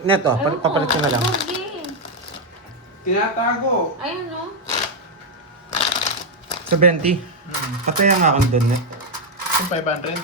Neto, papalit ko na lang. Borgie. Tinatago. Ayun, no? 70. Pataya nga akong doon, net. Yung 500.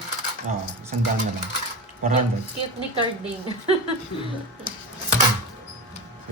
Oo, 100 na lang. 400. Cute ni Carding.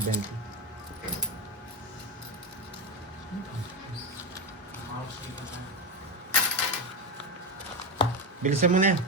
70. Bilisan mo na yan.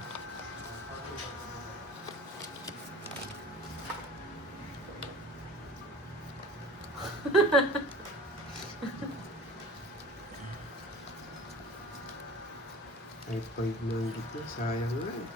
Ay, point na ang gito. Sayang nga eh.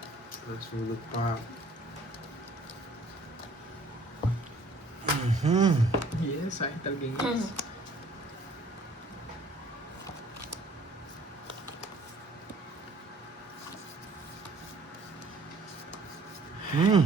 Nasulog pa ako. Yes, ay talagang yes.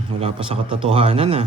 Wala pa sa katotohanan ah.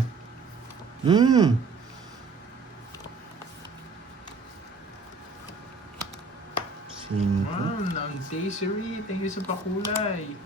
Cinco. Ang Desiree. Thank you sa pakulay.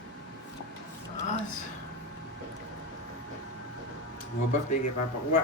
As. Mga ba, pigi papakuha.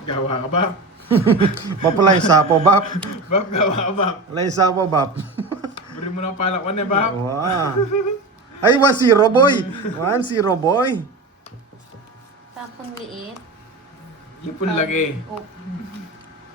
Gawa ka ba? Papala yung sapo, Bap. Bab, gawa ka ba? Wala yung sapo, Bap. Buri mo ng palakwan eh, Bab. Wow. Ay, 1-0, boy. 1-0, boy. Tapon liit. Ipon lagi. Oh.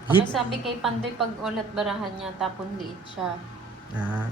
Hit. Sabi kay Pandoy, pag ulat barahan niya, tapon liit siya.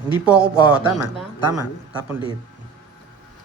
Hindi po ako, tama. Liit ba? Tama, tapon liit.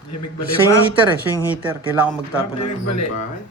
Himig bali, Siya yung Bab. heater eh, siya yung heater. Kailangan ko magtapon Bab, ng... bali. Bahay.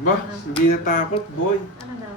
Ba, hindi natakot, boy. Ano daw?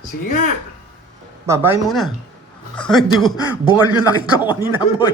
Sige nga. Babay muna. Hindi ko, bungal yung nakita ko kanina, boy.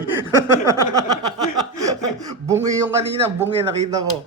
Bungi yung kanina, bungi nakita ko.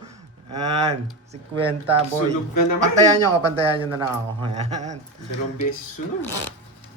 Yan, 50, boy. Sunog ka naman. Pantayan nyo na lang ako. Yan. 2 beses sunod.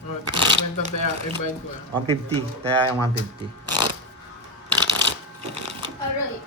Oh, kwenta tayo, ibahin ko 150, taya yung 150. Aray.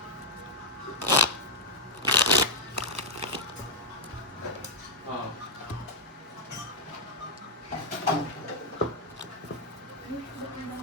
Oo.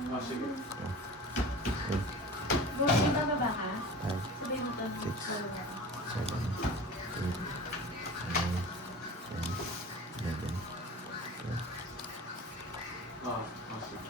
Ah, sige. Borgie, bababa ka? 5, Sabihin mo to. 6, 7, 8, 9, 10, 11, 12. Ah, sige.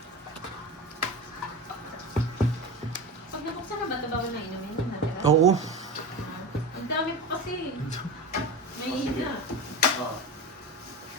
Pag nabuksan na ba ito bago na inumin? Natira? Oo. Ang dami po kasi. May ina. Ah,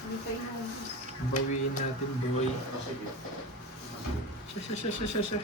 Hindi pa inubos. Bawiin natin, boy. sige. Siya.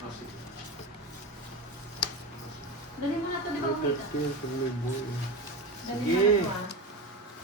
Ah, sige. Dali mo na ito, di ba umita? Dali mo Sige. na ito ah.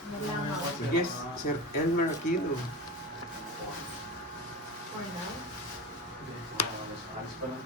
Dali ako. Sige, Sir Elmer Aquino. For now? Alis pa lang.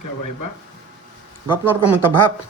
Gaway ba? Bap, nor ka munta, Bap.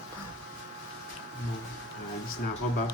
Alis na ako ba?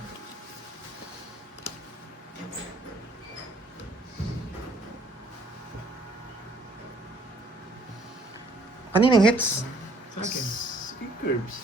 Kaninang hits? Sa akin. Sige, Curbs.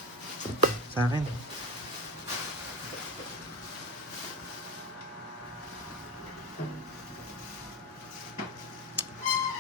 Sa akin.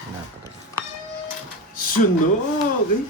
Wala pa tayo. Sunog! Eh.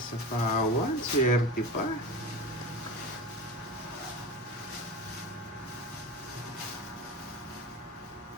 Sa pawan, swerte pa.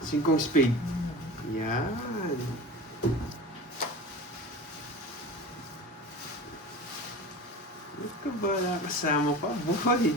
Singkong spade. Yan. Ito ba nakasama pa, boy?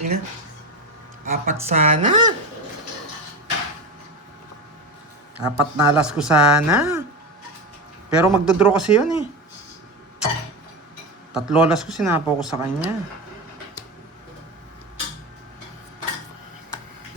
Ina. Apat sana. Apat na alas ko sana. Pero magdodraw kasi yun eh. 3 alas ko sinapaw ko sa kanya.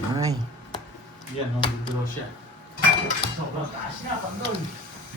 Ay. Yan, mag-draw siya. Sobrang taas nga, Pandoy.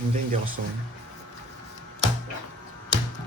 Hindi ako so.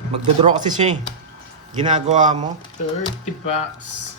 Magdodraw kasi siya eh. Ginagawa mo. 30 packs.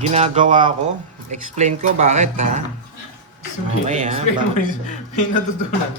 Ginagawa ko. Explain ko bakit ha. Okay, ha? Explain mo yun. May natutunan.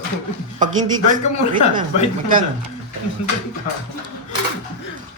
Pag hindi ko... Bayad ka muna. Wait na. Bayad ka Magkano?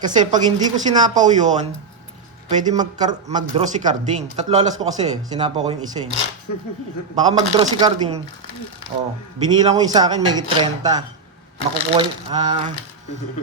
Kasi pag hindi ko sinapaw yon, pwede mag-draw si Carding. 3 alas ko kasi, sinapaw ko yung isa eh. Baka mag-draw si Carding. Oh, binilang ko yung sa akin, may 30. Makukuha yung...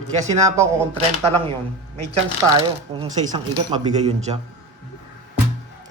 kaya sinapaw ko kung 30 lang yun. May chance tayo kung sa isang igat mabigay yung jack.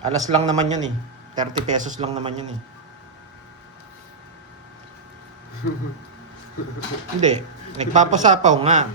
Alas lang naman yun eh. 30 pesos lang naman yun eh. Hindi. Nagpapasapaw nga.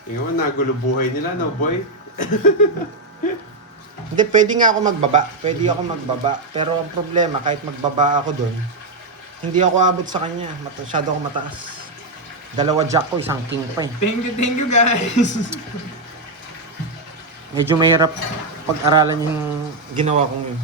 Tingnan mo, nagulo buhay nila, no, boy? Hindi, pwede nga ako magbaba. Pwede ako magbaba. Pero ang problema, kahit magbaba ako doon, hindi ako abot sa kanya. Masyado ako mataas. 2 jack ko, 1 king pa eh. Thank you guys. Medyo mahirap pag-aralan yung ginawa kong yun.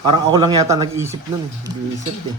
Parang ako lang yata nag-isip nun. Nag-iisip eh.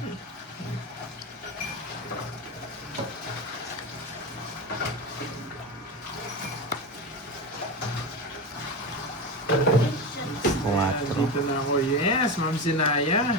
Dito na ako. Yes, Ma'am Sinaya.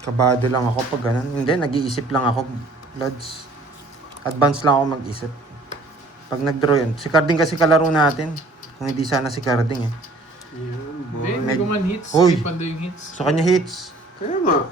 Kabado lang ako pag ganun. Hindi, nag-iisip lang ako. Lods. Advance lang ako mag-isip. Pag nag-draw yun. Si Carding kasi kalaro natin. Kung hindi sana si Carding eh. Yan, boy. Hindi ko man hits. Hoy. Hindi Pandoy yung hits. Sa kanya hits. Kaya nga.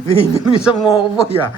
Binibisa mo ako boy ah.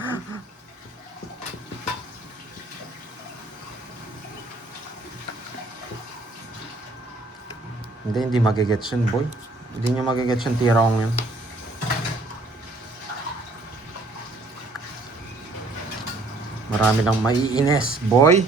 Hindi magigets yun boy. Hindi nyo magigets yung tira kong yun. Marami lang maiines boy.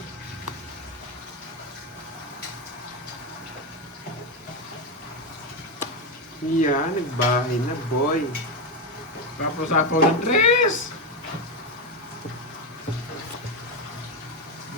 Yan, nagbahay na, boy. Tapos apaw ng 3.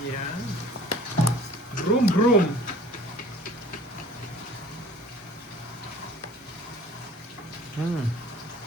Yan. Broom, broom.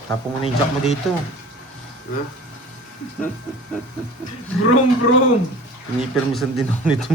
Tapo mo na yung jack mo dito. Ha? Broom, broom. Pinipermisan din ako nito.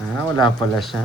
Wala pala siya.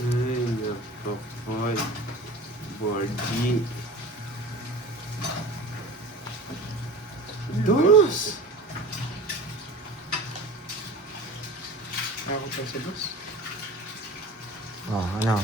Ay, nako, boy. Borgie. Dos! Ako pa sa dos. Oh, ano?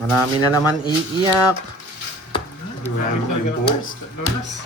Marami na naman iiyak. Hindi wala naman yung buhos. Lolas.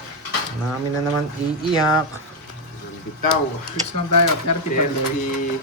Marami na naman iiyak. Ang bitaw. Fix lang tayo. 30 pa. 30.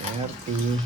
30.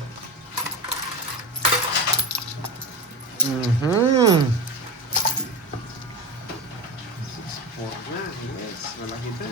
Oh, na. Yes, malaki na.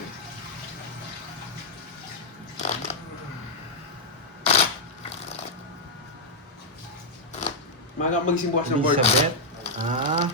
Maga magising bukas ng board. Elizabeth.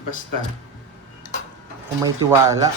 Basta. Kung may tiwala.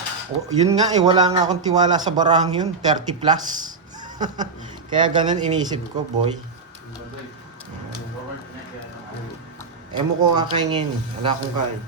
Yun nga wala nga akong tiwala sa barahang yun. 30 plus. Kaya ganun inisip ko, boy. Mo ko kakain ngayon eh. Wala akong kain.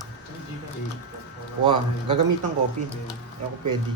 Wow, gagamitan ko, Pin. Hindi ako pwede.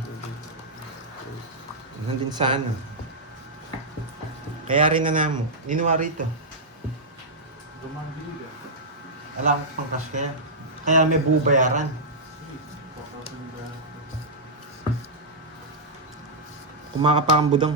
Nandun sana. Kaya rin na namo. Ninuwa rito. Wala akong pang cash kaya. Kaya may bubayaran. Kumaka pa ang budong.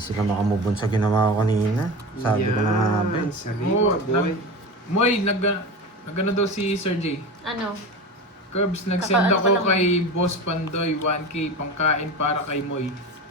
sila makamove on sa ginawa ko kanina. Sabi ko na nga ba. Yan, sariwa, boy. Moy, nagano daw si Sir J. Ano? Curbs, nag-send Kakaano ako ka lang. kay Boss Pandoy 1K pangkain para kay Moy.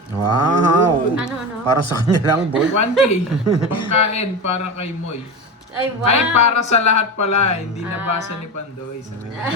Wow! Ano? Para sa kanya lang, boy. 1K pangkain para kay Moy. Ay, wow. Ay, para sa lahat pala, hindi nabasa ni Pandoy. Sabi niya.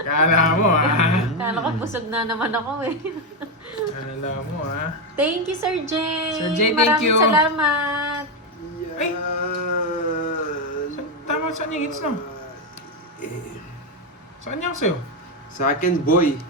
Kala mo, ha? Kala ko busog na naman ako eh. Kala mo, ha? Thank you, Sir J. Sir J, thank Maraming you. salamat. Ay! Yan. Tama, saan yung hits no? Saan yung sa'yo? Sa akin, boy.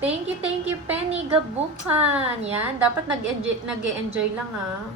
Thank you, Penny Gabukan. Yan, dapat nag-enjoy lang ah.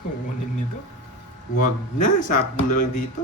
Kukunin nito. Wag na, sakto na lang dito.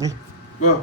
Eh. Oh.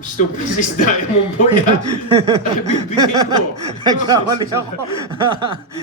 Gusto pieces dahil mo, boy, ha? Ay, bibigay ko. Nagkamali ako.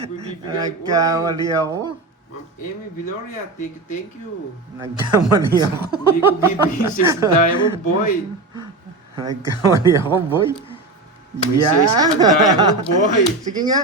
Bibigay ko. Nagkamali ako. Ma'am Amy Viloria, thank you. Nagkamali ako. Hindi ko bibigay 6 diamond, boy. Nagkamali ako, boy. May 6 diamond, boy. Sige nga.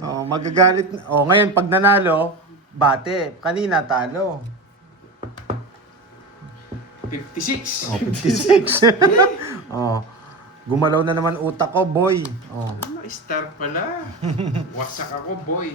Oh, magagalit. Oh, ngayon pag nanalo, bate. Kanina talo. 56. Oh, 56. Oh. Gumalaw na naman utak ko, boy. Oh. Star pala. Wasak ako, boy.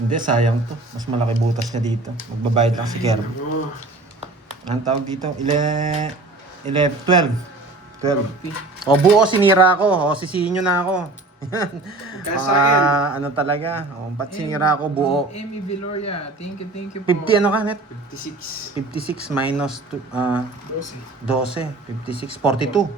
Hindi, sayang to. Mas malaki butas niya dito. Magbabayad lang si Kerb. Oh. Anong tawag dito? 12. 12. O, buo, sinira ko. O, sisihin nyo na ako. Kaya sa akin. Ano talaga? O, ba't sinira ko buo? Amy Viloria, thank you po. 50 ano ka, net? 56. 56 minus 12. 12. 56. 42.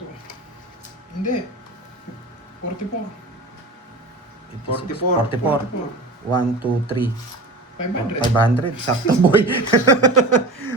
Hindi. 44. 44. 44. 1, 2, 3. 500. 500. Sakto, boy.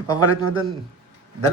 Papalit mo dun.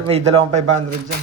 May dalawang 500 dyan.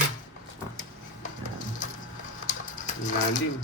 Lalim.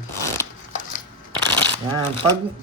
Yan.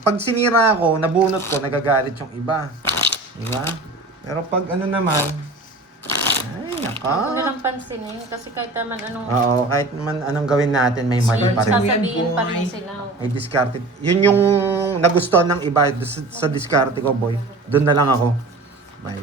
Pag sinira ako, nabunot ko, nagagalit yung iba. Diba? Pero pag ano naman, ay, Huwag naka. na lang pansinin kasi kahit naman anong Oo, kahit man anong gawin natin, may mali pa rin. sasabihin pa rin sila. May discarded. Yun yung nagustuhan ng iba sa discard ko, boy. Doon na lang ako. Bye.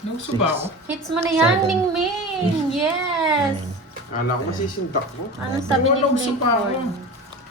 Nauso ba ako? Hits mo na yan, 7. Ming Ming! Yes! Kala ko masisindak ko. Anong sabi ni Nauso pa ako. Playboy?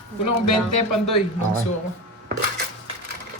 Wala akong 20, Pandoy. Nauso ako.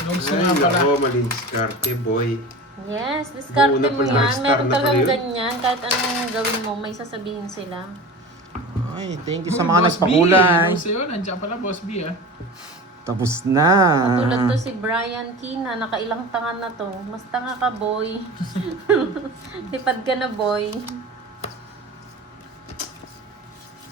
Nauso nga Ay, pala. ako, maling diskarte, boy. Yes, diskarte Buo na mo pala, yan. star Meron na pala talagang yun. ganyan. Kahit anong gawin mo, may sasabihin sila. Ay, thank you sa mga Boss B, nagpakulay. Nauso yun. Nandiyan pala, Boss B, ah. Tapos na. Tulad to si Brian Kina, nakailang tanga na to. Mas tanga ka, boy. Tipad ka na, boy.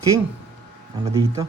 King. Ano dito?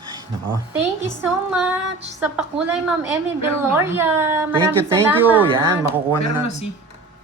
Ay, nako. Thank you so much sa pakulay, Ma'am Emmy Veloria. Maraming Thank you. salamat. Yan, makukuha Pero na na natin. si.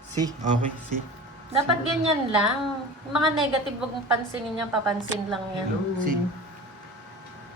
Si. Okay, si. Dapat ganyan lang. Mga negative, huwag mong pansinin yan. Papansin lang yan. Si.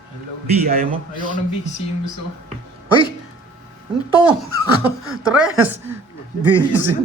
Hello. B, ayaw mo? Ayoko ng B. C yung gusto ko. Hoy! Ano to? Tres! Busy.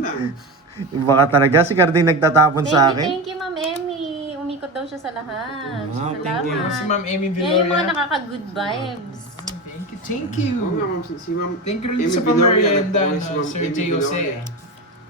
Iba ka talaga. Si Carding nagtatapon sa akin. Thank you, Ma'am Emmy. Umikot daw siya sa lahat. Wow, Thank you. Si Salamat. Ma'am Amy Yan yung mga Viloria. nakaka-good vibes. Thank you. Thank you. Oo nga, ma'am, si Ma'am Thank you rin Amy sa Viloria, pamerienda nagpo-voice na Ma'am Sir Amy J. Jose. Viloria.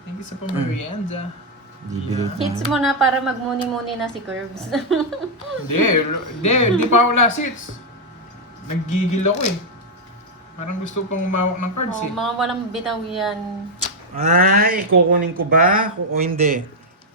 Thank you sa pamerienda. Bibili ko. Hits mo na para magmuni-muni na si Curbs. Hindi pa ako last hits. Naggigil ako eh. Parang gusto pang umawak ng cards Oh, eh. mga walang bitaw yan. Ay, kukunin ko ba? O hindi?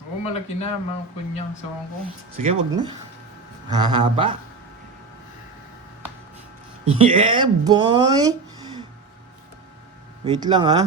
Oo, malaki na mga kunyang sa Hong Kong. Sige, wag na. Hahaba. Yeah, boy! Wait lang ah.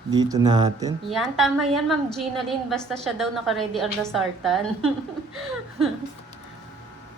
Dito natin. Yan, tama yan, Ma'am Gina Lynn. Basta siya daw naka-ready on the sartan.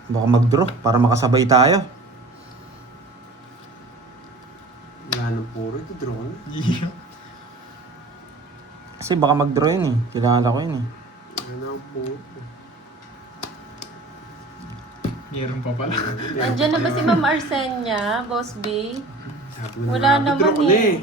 Baka mag-draw para makasabay tayo. Wala nang puro ito, drone. Yeah. Kasi baka mag-draw yun eh. Kilala ko yun eh. Wala nang puro. Meron pa pala. Nandiyan na ba si Ma'am Arsenia, Boss B? Sabi mo Wala na, naman withdraw ko na eh.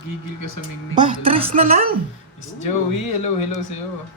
Gigil ka sa mingming. Ba, 3 na lang! Miss Joey, hello sa'yo.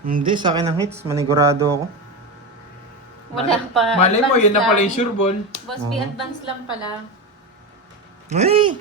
Hindi, sa akin ang hits. Manigurado ako. Wala pa. Malay mo, Advance yun na pala lang. yung sure ball. Boss B, advance lang pala. Ay!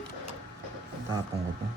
Tapang ko pa.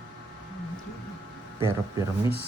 Pero permis.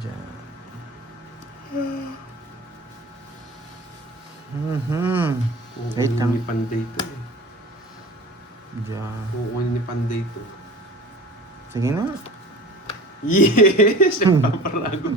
Diyan. Wait Kukunin lang. ni Panday to eh. Diyan. Kukunin ni Panday to. Sige na. Yes! Yung paparago.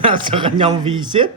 Nasa kanyang visit.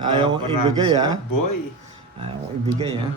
Ayaw kong ibigay ah. Boy. Ayaw kong ibigay ah.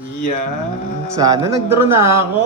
Yeah. Sana nag-draw na ako.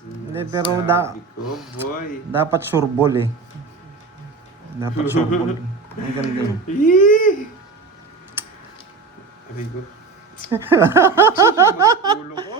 Hindi, pero Sabi ko, boy. dapat sureball eh. Dapat sureball. Ang ganda eh. Eee! Sabi ko. Ulo ko.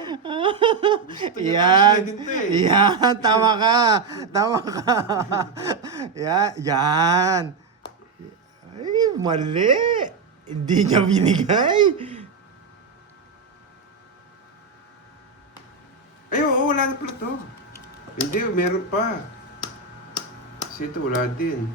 Gusto niya Yan. din to eh. Yan. Tama ka. Tama ka. Yan. Ay, mali. Hindi niya binigay. Ay, oo, wala na pala to. Hindi, meron pa. Kasi ito, wala din.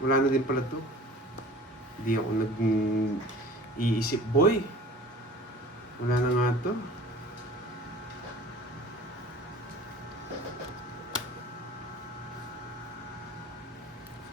Wala na din pala to. Hindi ako nag-iisip, boy. Wala na nga to.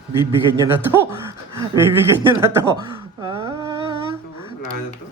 Bibigyan niya na to. Bibigyan niya na to. Ah. Oo, wala na to.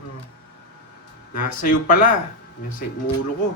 Nasa'yo pala. Nasa ulo ko.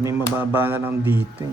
May mababa na lang dito eh.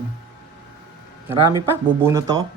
Marami pa. Bubunot ako.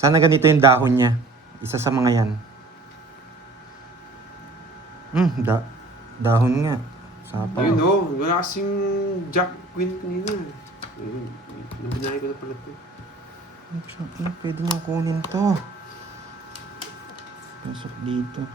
Sana ganito yung dahon niya. Isa sa mga yan. Dahon nga. Sapaw. Ayun o, wala kasing Jack Queen kanina. Ayun, nabinahay ko na pala to. Ano, pwede niyang kunin to. Pasok dito.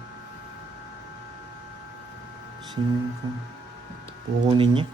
5. Kukunin niya.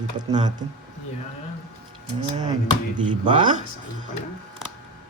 Lipat natin. Yan. Diba? Sa akin pala.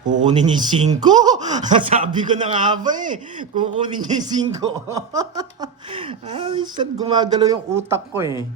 Kukunin niya yung 5. Sabi ko na nga ba eh. Kukunin niya yung 5. Ay, saan gumagalaw yung utak ko eh.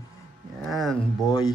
Yan, boy.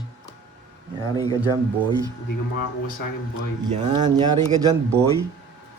Yari ka dyan, boy. Hindi ka makakuha sa akin, boy. Yan, yari ka dyan, boy.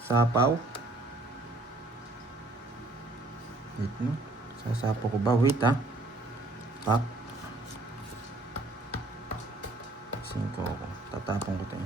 Sapaw. Wait no. Sasapo ko ba? Wait ha. Pak. 5 ako. Tatapon ko ito.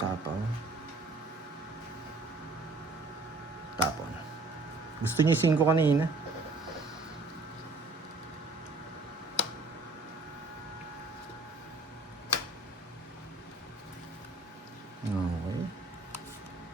Sapaw. Tapon. Gusto niyo 5 kanina?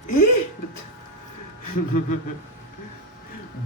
Okay.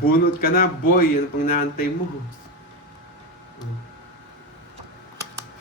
Bunot ka na, boy. Ano pang naantay mo?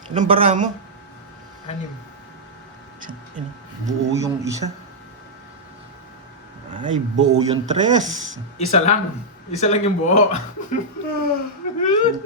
Anong bara mo? 6. Buo yung isa. Ay, buo yung 3. Isa lang. Isa lang yung buo.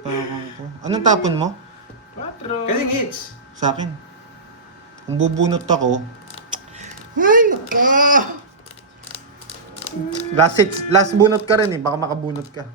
Tapon ko. Anong tapon mo? 4. Kaling hits. Sa akin. Kung bubunot ako. Ay, naka! Last bunot ka rin eh. Baka makabunot ka.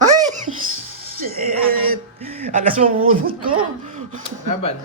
Ay! Shit! Alas mo bunot ko. Laban.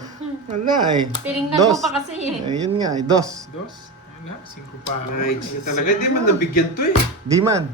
Wala eh. Tinignan mo pa kasi eh. Ayun nga eh. 2. 2. Wala. 5 pa. Nice. Talaga, di man nabigyan to eh. Di man.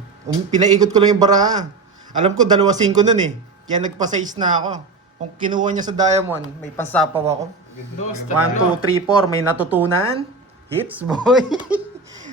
Pinaikot ko lang yung bara. Alam ko, 2-5 nun eh. Kaya nagpa-6 na ako. Kung kinuha niya sa diamond, may pansapaw ako. 1, 2, 3, 4. May natutunan. Hits, boy.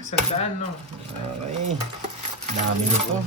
100, no? Okay. Dami nito.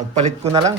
Pagpalit ko na lang.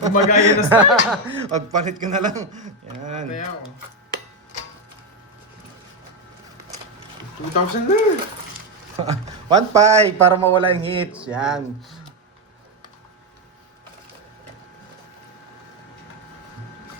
Gumagaya na sa Pagpalit ko na lang. Yan. tayo. 2,000 na. 1.5 para mawala yung hits. Yan.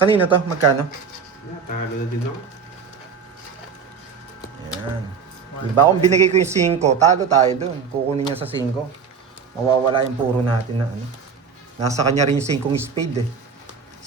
Kanino to? Magkano? Yeah, talo na din ako. Yan. Diba kung binigay ko yung 5, talo tayo dun. Kukunin niya sa 5. Mawawala yung puro natin na ano. Nasa kanya rin yung 5 spade eh.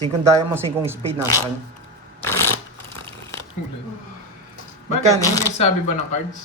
5 diamond, 5 spade nasa kanya. Bakit? Magkano? May nagsabi ba ng cards?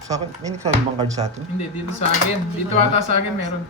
Sa akin, may nagsabi bang card sa atin? Hindi, dito sa akin. Dito ata sa akin meron.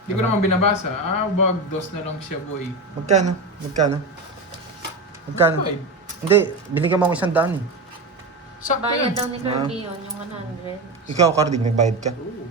Hindi ko naman binabasa. Wag. Dos na lang siya, boy. Magkano? Magkano? Magkano? Boy, Hindi, binigyan mo ako 100 eh. sakto Bayad yun. daw ni Kirby yun, yung 100. Ikaw, Carding, nagbayad ka? Oo.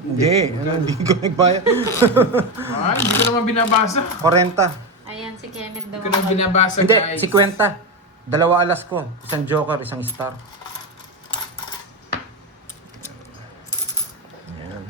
Hindi, hindi ko nagbayad. Hindi ko naman binabasa. 40. Ayan, si Kenneth daw. Hindi ko naman binabasa, Hindi, guys. 50. 2 alas ko. Isang joker, isang star. Ayan.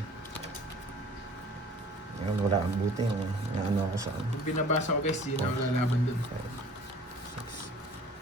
Ayan, wala ang buti. Ano ako sa ano. Binabasa ko, guys. Di na ako lalaban dun. 5,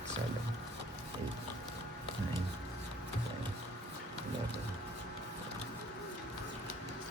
6, 7, 8, 9, 10, 11.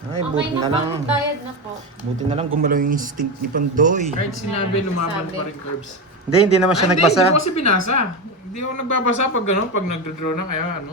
Ay, Okay buti na na po, lang. bayad na po. Buti na lang gumalaw yung instinct ni Pandoy. Kahit sinabi, lumaban Sabi. pa rin, Curbs. Hindi naman siya Hindi nagbasa. ko kasi binasa. Hindi ako nagbabasa pag pag nagdodraw na kaya ano.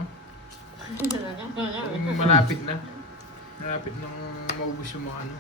Yung malapit na. Malapit nang maubos yung mga ano.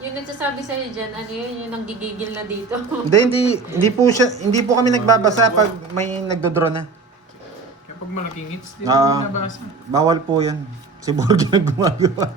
Yung nagsasabi sa'yo dyan, ano yun, yung nanggigigil na dito. Hindi po kami nagbabasa pag may nagdodraw na. Kaya pag malaking hits, di Ah. na binabasa. Bawal po 'yan. Si Borgie na gumagawa.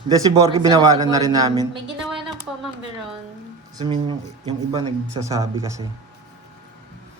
Hindi, si Borgie binawalan na rin namin. May ginawa lang po, Ma'am Beron. Kasi yung iba nagsasabi kasi.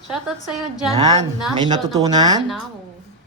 Shoutout sa'yo dyan. Yan, Ignacio may natutunan? ng Mindanao.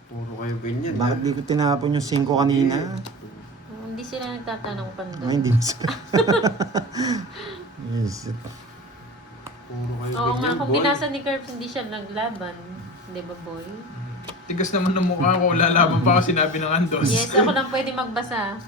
Puro kayo ganyan. Bakit di ko tinapon yung 5 kanina? Hindi sila nagtatanong pa Ay, doon. hindi na sila. Yes. Puro kayo Oo nga, ganyan, kung boy. binasa ni Curbs, hindi siya naglaban. Di ba, boy? Tigas naman ng mukha ko, lalaban pa ako sinabi ng Andos. Yes, ako lang pwede magbasa.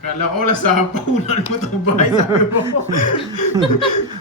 Kala ko wala sa paunan mo itong bahay, sabi mo.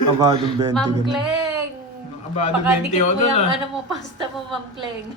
Abadong 20 Ma'am ganun. Kleng! Abado 20 Pakadikit ako mo dun yung ah. ano mo, pasta mo, Ma'am Kleng.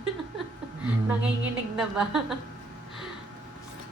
Nanginginig na ba?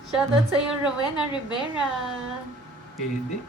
Shoutout sa'yo, Rowena Rivera. Pwede.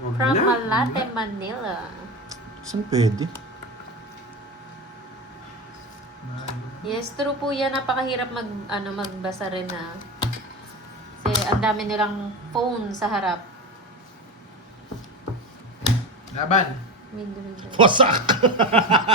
Wag From na. Malate, Manila. Saan pwede? Yes, true po yan. Napakahirap magbasa rin na. Kasi ang dami nilang phone sa harap. Laban. May dulo-dulo. Wasak!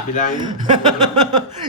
Bilangin.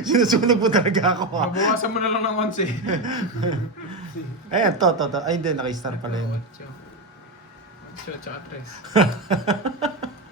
Sinusunog po talaga ako ha. Mabawasan mo na lang ng once eh. Ayan, to. Ay, hindi, naka-star pala yun. 8 tsaka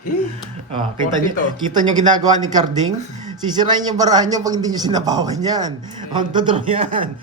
3. Kita nyo ginagawa ni Carding? Sisirain yung barahan nyo pag hindi nyo sinabawan yan. Magdodraw yan.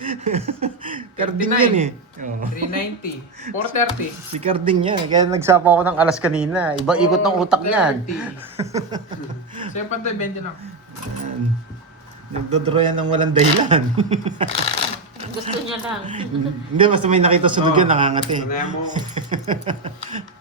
Carding yan eh. Oh. 390. 430. Si Carding yan. Kaya nagsapa ako ng alas kanina. Iba ikot ng utak niyan. 430. Sa'yo pantay, 20 lang. Nagdodraw yan ng walang dahilan. Gusto niya lang. Hindi, basta may nakita sunog yan, nakangati. Sanaya mo.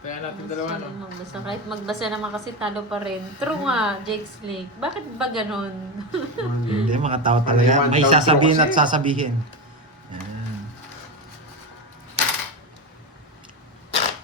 Kaya natin dalawa, Gusto no? niya magbasa. Kahit magbasa naman kasi talo pa rin. True nga, Jake Snake. Bakit ba ganon? Hindi, mga tao talaga. May One down sasabihin throw at kasi. sasabihin.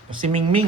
Si Mingming.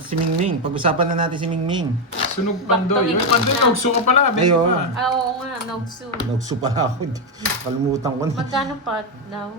Si Mingming. Pag-usapan na natin si Mingming. Sunog Pandoy. Yung Bakit? Pandoy, naugso ka pala. 20 Ayun. pa. Ah, oo nga, Nogsu. Nagsu pala ako. Kalimutan ko na. Magkano pa daw?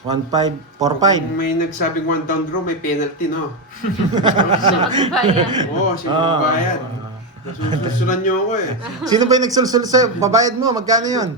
1-5, Kung 4-5. may nagsabing one down draw, may penalty, no? Siya magbabayad. Oo, sige magbayad. Nasusulan niyo ako eh. Sino ba yung nagsulsul sa'yo? Babayad mo, magkano yun?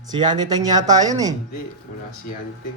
Si Yaniteng yata yun eh. Hindi, wala si Ante.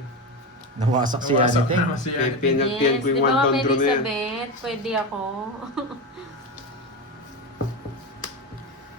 Nawasak si Nawasak Yaniteng. naman si May Yannick. penaltyan Yes, ko di yung ba one down kami draw na yan. Elizabeth? Pwede ako.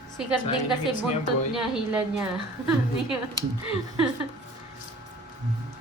Si Carding Sayang kasi hits niya, buntot boy. niya, hila niya.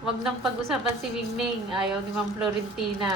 Wag nang pag-usapan si Mingming. Ayaw ni Ma'am Florentina.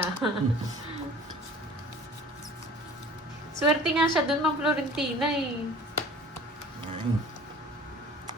Swerte nga siya dun, Ma'am Florentina eh.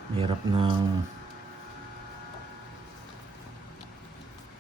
Hirap ng...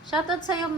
Shoutout sa'yo,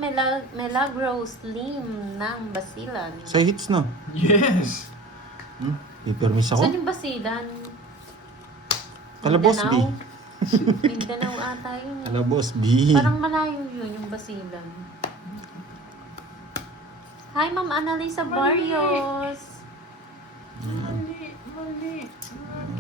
Milagro Slim ng Basilan. Sa hits na. Yes. Ipermis ako. Saan yung Basilan? Kalabos B. Mindanao? Mindanao ata yun. eh. Kalabos B. Parang malayo yun, yung Basilan. Hi, Ma'am Annalisa Barrios.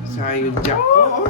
Sayang jack ko.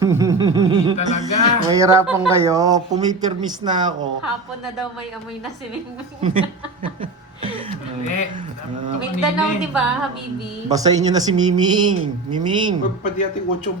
Hindi talaga. Mahirapan kayo. Pumipermis na ako. Hapon na daw may amoy na si Mingming. Eh, Mindanao, di ba, Habibi? Basahin nyo na si Miming. Miming. Pag pati ating 8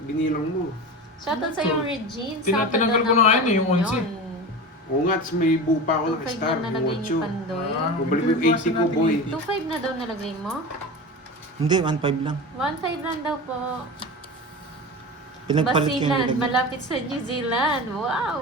binilang mo. Shoutout sa yung Regine. Tinanggal ko na nga yun eh, yung 11. Oo nga, tapos may buo pa ako ng 2.5 star, na yung nalagay ni 8. Pandoy. Bumalik yung 80 ko, boy. 2.5 na daw nalagay mo? Hindi, 1.5 lang. 1.5 lang daw po. Pinagpalit ko yung Basilan, nilagay. malapit sa New Zealand. Wow!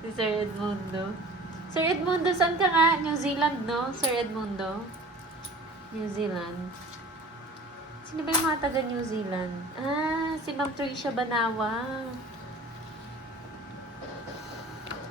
Si Sir Edmundo. Sir Edmundo, saan ka nga? New Zealand, no? Sir Edmundo? New Zealand. Sino ba yung mga taga New Zealand? Ah, si Ma'am Tricia Banawa.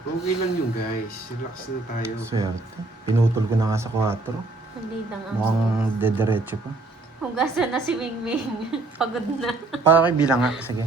Okay lang yun, guys. Relax na tayo. Swerte. Pinutol ko na nga sa 4. Hindi lang ang Mukhang dediretso pa. hugasan na si Mingming. Pagod na. Para kay bilang nga. Sige.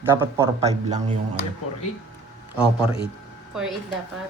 Dapat 4.5 lang yung ano. 4-8. Oh, 4.8. 4.8 dapat.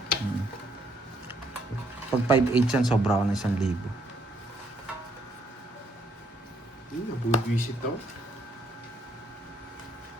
Pag 5.8 yan, sobra ako ng 1,000. Nabubisit ako.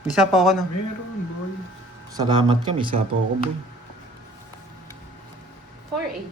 Isa pa ako na. Meron, boy. Salamat ka, may isa pa ako, boy. 4.8.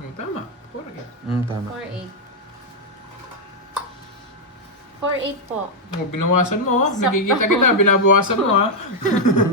Oh, tama. 4-8. Tama. 4.8. 4.8 po. Oh, binawasan mo, oh. Sakto. Nakikita kita, binabawasan mo, ha.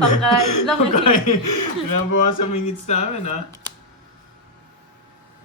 Pagkain lang eh. Binabawasan mo yung hits namin, ha.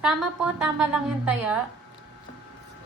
Tama po, tama lang yung taya.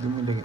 Lumulagay.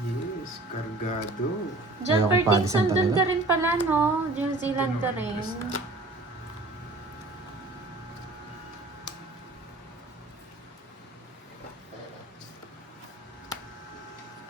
Yes, kargado. John Ayoko Perkinson, palisan doon talaga. ka rin pala, no? New Zealand ka rin.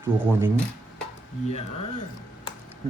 Kukunin niya. Yan.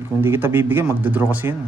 Kung hindi kita bibigyan, magdodraw kasi yan.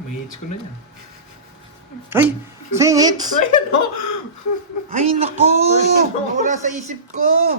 May hits ko na yan. Ay! Singits! Ayan, oh. Ay, nako! Nawala sa isip ko!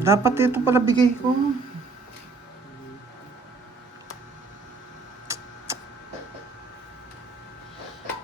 Dapat ito pala bigay ko.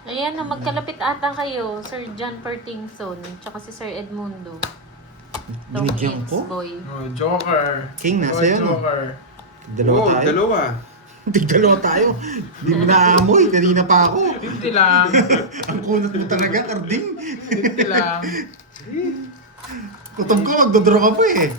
Ayan na, magkalapit ata kayo, Sir John Perkinson, tsaka si Sir Edmundo. Tong Binigyan Hits ko? boy. Oh, Joker. King, nasa Oh, yun, oh. Joker. Dalawa Oo, tayo. dalawa. Dalawa tayo. Hindi mo naamoy. Kanina pa ako. Hindi lang. Ang kunat mo talaga, Karding. Hindi lang. Kutob ko, magdodraw ka pa eh.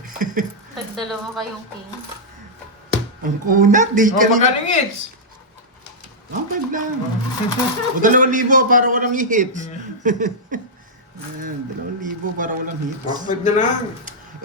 Tag-dalawa kayong king. Ang kunat, di Oh, ka magkano yung hits? Oh, 5 lang. O 2,000 para walang hits. 2,000 para walang hits. 1.5 na lang.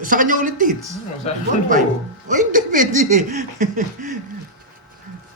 Sa kanya ulit hits. Oh, saan? 1.5. O hindi pwede.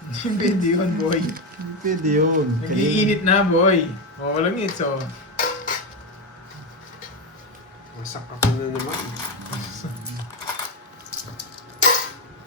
Hindi yun, boy. Pwede yun. Nag-iinit na, boy. Oh, walang hits, oh. Masak ako na naman.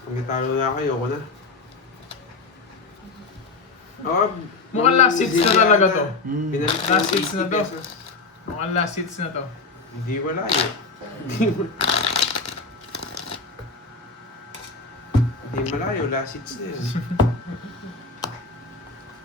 Pag natalo na kayo, ako na. Oh, Mukhang last hits na talaga to. Pinalit ko Last ng hits na 80 to. pesos. Mukhang last hits na to. Hindi wala yun. Hindi malayo, last hits na yun.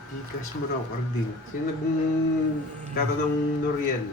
Gcash mo raw, Carding. Sino nagong tatanong Noriel?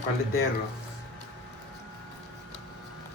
Paletero.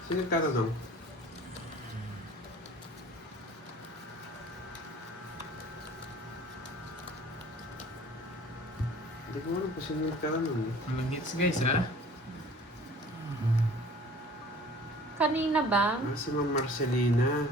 Sino nagtatanong? Hindi ko alam kung sino nagtatanong. Walang hits, guys, ha? Kanina ba? Si Ma'am Marcelina.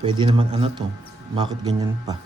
Pwede naman ano to. Bakit ganyan pa?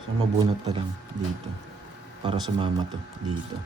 So mabunot na lang dito. Para sumama to dito.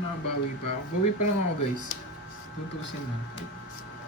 Nakabawi pa ako. Bawi pa lang ako, guys. Tutusin na.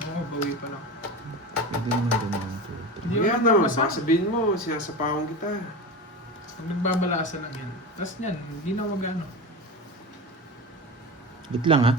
Oo, bawi pa lang. Pwede naman ganyan to. Hindi Kaya ako naman, nabasa. baka sabihin mo, sinasapawan kita. Pag nagbabalasa lang yan. Tapos yan, hindi na magano. Bit lang ha.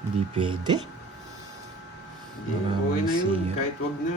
Hindi pwede. Hindi, Maraming okay na yun, siya. kahit wag na.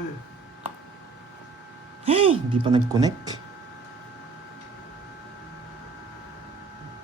Hey! Hindi pa nag-connect.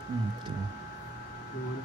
Ito.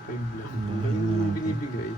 1.5 lang. Bahay Ano na. yung binibigay?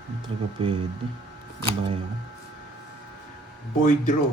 Hindi talaga pwede. Ibaya ko. Boy draw.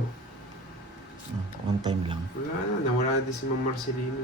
One time lang. Wala na, nawala na din si Ma'am Marcelina.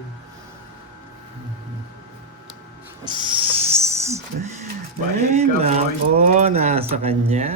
Ay, Bayad ka, boy. nako, nasa kanya.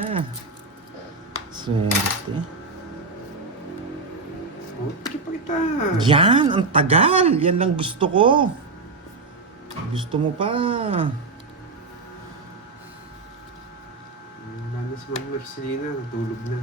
Swerte. Okay pa kita. Yan, ang tagal. Yan lang gusto ko. Gusto mo pa. Wala na si Ma'am Marcelina, natulog na.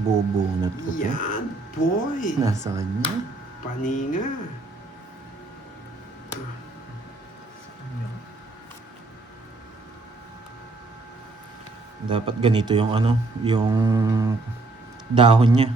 Bubunot ko pa. Yan, boy! Nasa kanya. Paninga. Dapat ganito yung ano, yung dahon niya.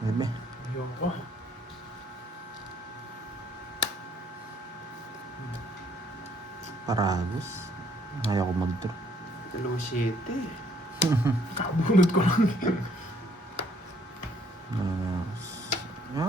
Bebe. Ayoko. Paragos. Ayaw ko mag-draw. 2-7. Kabunod ko lang.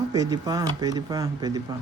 Pwede pa, pwede pa, pwede pa.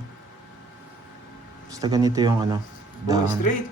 Basta ganito yung ano, Boy, dahon. straight.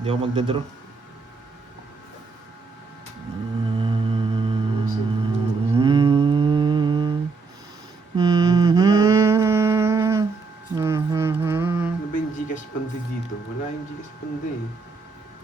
Hindi ako magdadraw. Ano ba yung Gcash Pando dito? Wala yung Gcash Pando eh.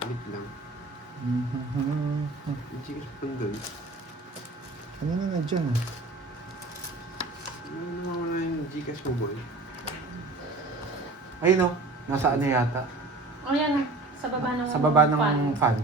Wait lang. Yung Gcash Pando. Ano na nandiyan? Ano nawawala yung Gcash mo, boy? Ayun o, nasa ano yata? O yan, sa baba ng Sa baba ng fan.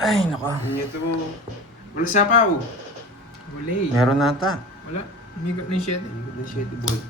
Ay, nako. Ito mo. Wala sapaw. Wala eh. Meron nata. Wala. Umigot na yung 7. Ang na 7, boy.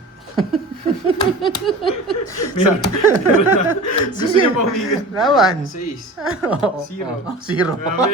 Gusto niya pa umigot. Laban. 6. Oo, Zero. oo, zero. Grabe.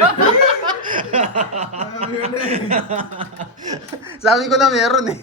Grabe yun eh. Sabi ko na meron eh.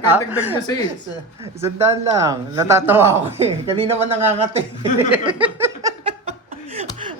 Kadagdag na 6. Isang daan lang. Natatawa ako eh. Kanina man nangangati.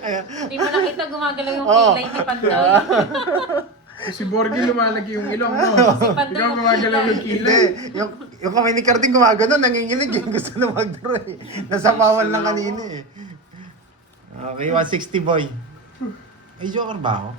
Hindi mo nakita gumagalaw yung Oo. kilay ni Pandoy. Si Borgie lumalaki yung ilong mo. Si Pandoy Ikaw yung gumagalaw yung Hindi. kilay. Yung kamay ni Carding gumagano, nanginginig yung gusto na mag-draw eh. Nasa bawal lang kanina eh. Okay, 160 boy. Ay, joker ba ako?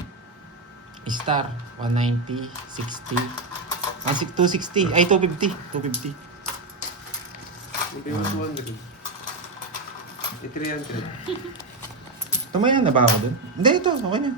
Star, 190, 60. 260. Ay, 250. 250. Ito yung 200. May 300. Tumaya na ba ako dun? Hindi, ito. Okay na.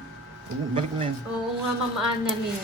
Balik mo na yan. Oo nga, Ma'am Annalyn.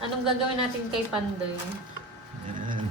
Anong gagawin natin kay Pandoy? Yan.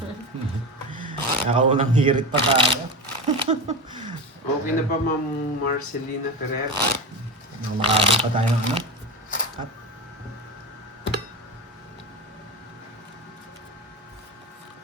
Nakaunang hirit pa tayo. Okay na pa, Ma'am Marcelina Ferrer? Makakabot pa tayo ng ano? Cut.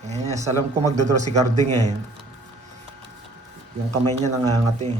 Yes, alam ko magdodraw si Garding eh. Yung kamay niya nangangati eh.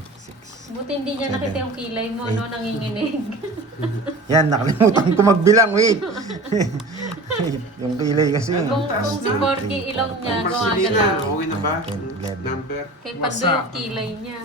6. Buti hindi niya nakita yung kilay mo, Eight. no? Nanginginig. Yan, nakalimutan ko magbilang, wait. Yung kilay kasi. Kung si Borgie ilong niya, Ma'am Marcelina, gumagalaw. okay na ba? 10, 11. Number? Kay Pandoy yung kilay niya.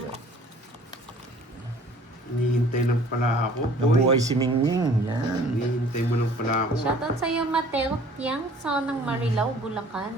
Hinihintay lang pala ako, boy. Nabuhay si Mingying. Yan. Hinihintay mo lang pala ako. Shoutout sa'yo, Mateo Tiangso ng Marilao, Bulacan.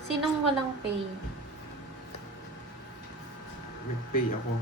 Sinong walang pay? Nag-pay ako.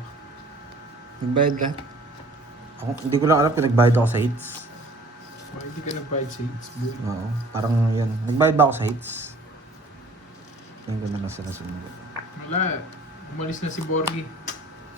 Nagbayad ka? Ako, hindi ko lang alam kung nagbayad ako sa hits. Why hindi ka nag-bite sa hits, boy? Oo, parang yan. Nagbayad ba ako sa hits? Tingnan ko na lang sila sumunod. Wala. Umalis na si Borgie.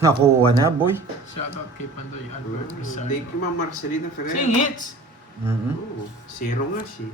Nakuha na, boy. Shoutout kay Pandoy. Albert Rizal. Thank you, Ma'am Marcelina Ferrer. Sing hits! Mm-hmm. Oo, 0 nga siya.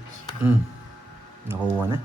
Nakuha na.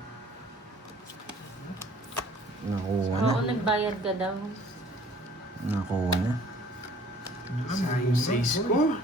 Nakuha na. Oo, nagbayad ka daw. Nakuha na. Sayang yung 6 ko.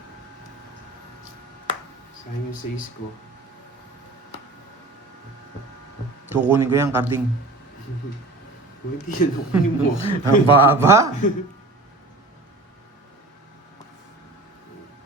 Sayang yung 6 ko. Kukunin ko yan, Carding. Kung hindi yun, kunin mo. Ang baba.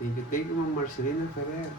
Thank you, Ma'am Marcelina Ferrer.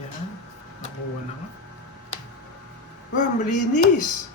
Yan. Nakuha na nga. Wah, malinis!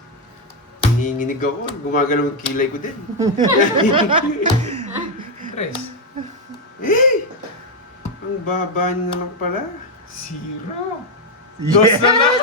Hinihinginig ako. Gumagalaw yung kilay ko din. Tres. Eh! Ang baba niya na lang pala. 0. Yeah. Dos na lang.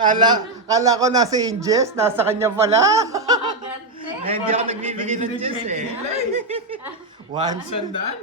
Kala ko nasa Inges, nasa kanya pala. Gumagante. Eh, hindi ako nagbibigay ng Inges eh. Once. Sandaan?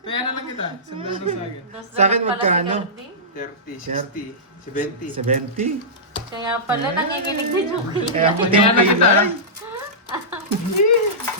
Kaya na lang kita. Sandaan na sa akin. Dos Sa akin na lang pala si magkano? Carding. 30, 60, 70. 70. Kaya pala nanginginig din yung Kaya kilay. puti Kaya ang na kita. kilay.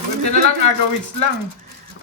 Buti na lang agawits lang.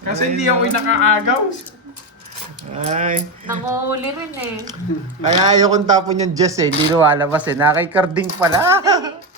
Kasi hindi ako yung nakaagaw. Ay. Nanguhuli rin eh. Kaya ayokong tapon yung Jess eh. Hindi lumalabas eh. Nakay Carding pala.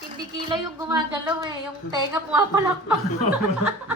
Hindi kilay yung gumagalaw eh. Yung tenga pumapalakpak.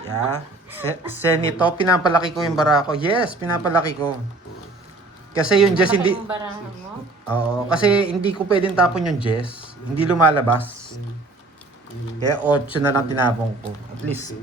Yeah. Senito, pinapalaki ko yung barako. Yes, pinapalaki ko. Kasi yung Jess hindi... Malaki yung barahan mo. Oo, kasi hindi ko pwedeng tapon yung Jess. Hindi lumalabas. Kaya 8 na lang tinapon ko. At least,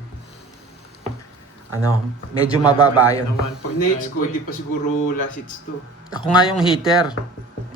medyo mababa yun. Pag na-hits ko, hindi pa siguro last hits to. Ako nga yung hitter.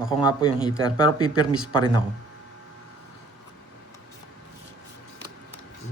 Ako nga po yung hitter. Pero pipirmis pa rin ako.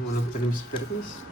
Walang talim sa permis.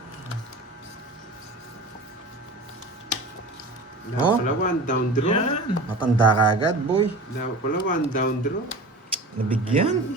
Oh. Dapat pala one down draw. Yan. Matanda ka agad, boy. Dapat pala one down draw. Nabigyan.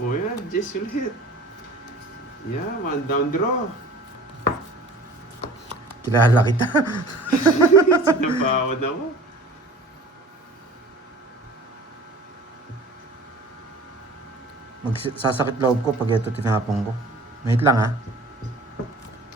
O yan, Jess ulit. Yeah, one down draw. Kilala kita. Sinabawan ako. Sasakit loob ko pag ito tinapon ko. Wait lang ha.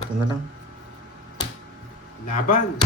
Ito na lang. Laban.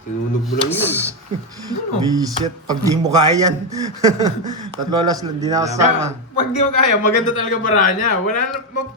Sinunog mo lang yun. Bisit. Pag di mo kaya yan. 3 alas lang, di na ako sama. Pag di mo kaya, maganda talaga bara niya.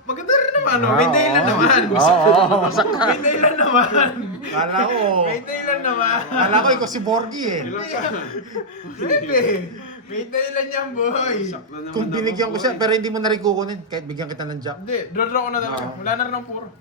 Maganda rin naman. No? May dahilan naman. Oo, masak ka. May dahilan naman. Kala ko. May dahilan naman. Kala ko ikaw si Borgie eh. Ilang ka? Bebe, may dahilan yan, boy. Sak na naman Kung ako, binigyan ko boy. siya, pero hindi mo na rin kukunin. Kahit bigyan kita ng jack. Hindi, draw ko na talaga. Oo. Wala na rin ang puro.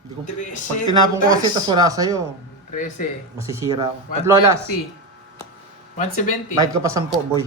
Hindi ko, Trese, pag tinapon ko kasi, tas. tas wala sa'yo. 13. Masisira ako. 3 alas. 170. Bayad ka pa 10, boy.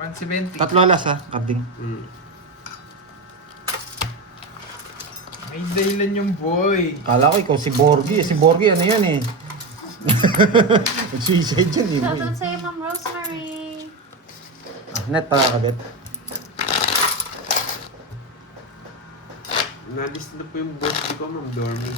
170. 3 alas ha, Carding. May dahilan yung boy. Kala ko ikaw si Borgie. Si Borgie, ano yan eh. Nag-suicide yun eh. boy. Shoutout sa'yo, Ma'am Rosemary. Net pala kabit. Nalis na po yung boss ko, Ma'am Dormy.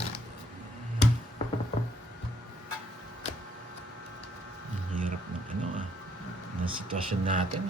Ang hirap ng sitwasyon natin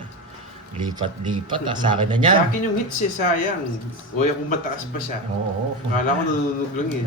Lipat-lipat sa akin na Sa niyan. akin yung hits eh, sayang. O kung mataas pa siya. Oo. Akala ko nanunog lang eh.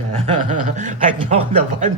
Kahit nga ako naman.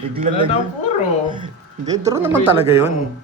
Bigla Wala na lang. ang puro. Hindi, draw naman talaga yun.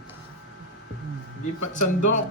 Lipat sandok.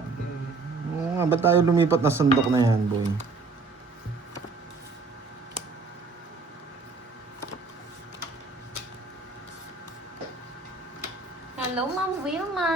Oo nga, ba't tayo lumipat na sandok na yan, boy? Hello, Ma'am Wilma.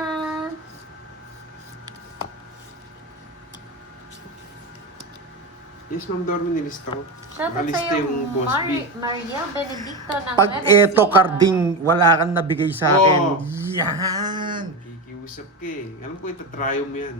Yes, Ma'am Dormy, nilista ko. Shoutout Nakalista sa'yo, yung boss B. Mariel Benedicto ng Pag Nueva eto, Ecija. Carding, wala kang nabigay sa akin. Oo. Yan! Kikiusap ka eh. Alam ko itatryo mo yan.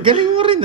Galing mo rin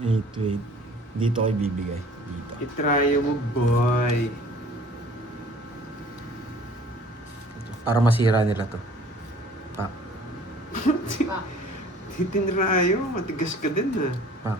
Wait. Dito ko ibibigay. Dito. Itryo mo, boy. Para masira nila to. Pak. Ah, Titinrayo, matigas ka din ha. Pak.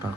Pak.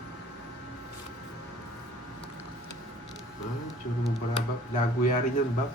Tsura mo pala ba? Lago yari niyan ba?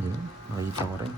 Yun, makita ko rin.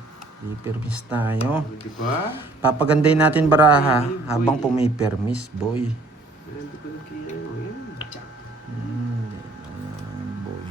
Ipermis tayo. Di ba? Papagandahin natin baraha Ay, boy. habang pumipermis, boy. Ayan, di ko na kaya. O yan. Tsak. Boy.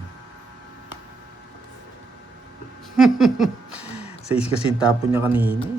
6 kasi yung tapon niya kanina.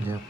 Yep.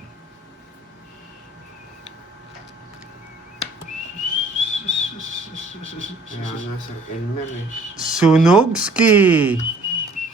Kaya nga, Sir Elmer eh. Sunogski!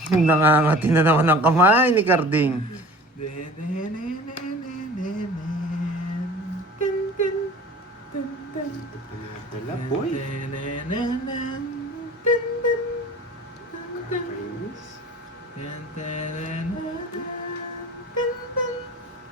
Nangangati na naman ang kamay ni Carding. Ito pa nga pala, boy. Kakainis.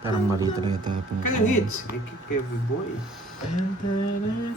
Parang mali talaga tapon. Kanyang hits. I keep every boy.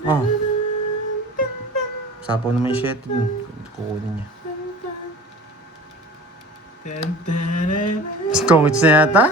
Oh. Sapaw naman yung 7 dun. Kukunin niya. Tongits na yata?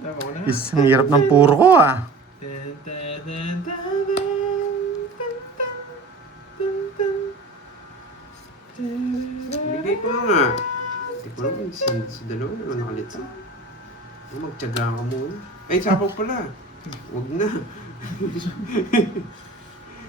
Tama ko na. Isang hirap ng puro ko ah. Bigay ko na nga. Hindi ko naman si dalawa naman nakalita. Magtyaga ka muna. Ay, sapaw pala. Huwag na.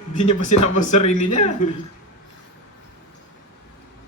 Hindi niya pa sinapos sarili niya.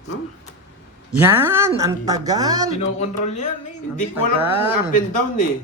Huh? Yan! Ang tagal! Kinokontrol niya yan eh. Hindi ko alam kung up and down eh.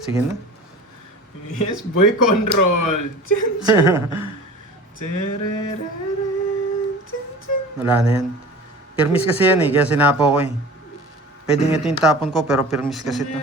Sige na. Yes, boy control. Wala na yan. Permis kasi yan eh, kaya sinapaw ko eh. Pwede nga ito yung tapon ko, pero permis kasi ito.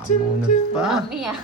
Abunot pa. Mami ah.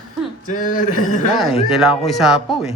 Wala eh, kailangan ko isapaw eh.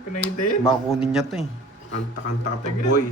Pinahintayin. Baka kunin niya to eh. Kanta-kanta ka pa, boy.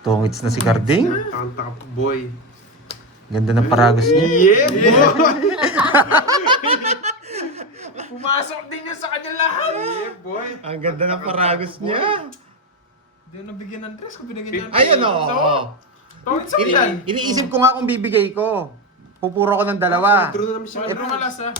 Tongits na si Carding. Kanta-kanta ka pa, boy. Ganda ng paragos niya. Yeah, boy! Pumasok din yun sa kanya lahat. Yeah, boy! Ang ganda ng paragos niya. Hindi na nabigyan ng dress ko, binigyan niya. Ayun o. Tawid sa yan. Iniisip ko nga kung bibigay ko. Pupuro ko ng dalawa. Draw na namin siya. Pero malas ah.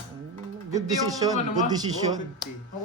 Good decision. Ano Good ba? decision.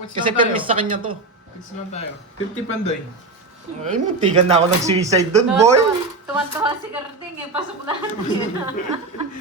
Kasi Kasi permis sa kanya to. Fix lang tayo. 50 pandoy. Ay, muntikan na ako nag-suicide dun, boy. Tuwan-tuwa si Carding eh. Pasok lahat yun.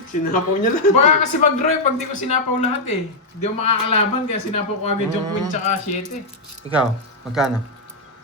Sinapaw niya lang. Baka kasi mag-draw eh, pag di ko sinapaw lahat eh. Hindi ko makakalaban kaya sinapaw ko agad yung queen tsaka 7. Ikaw, magkano?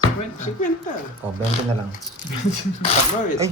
50. 50. O, 20 na lang. Bakit? Ay,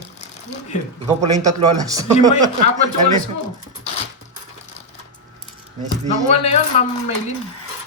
ikaw pala yung tatlo alas. Lima yung 4 yung alas ko. Nice deal. Nakuha na yun, Ma'am Maylin.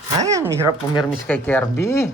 Ay, ang hirap pumirmis kay Kirby.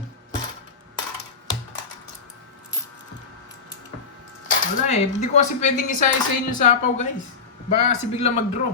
Wala eh, hindi ko kasi pwedeng isa-isahin yung sapaw guys. Baka kasi biglang mag-draw.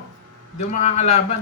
Hindi ko makakalaban.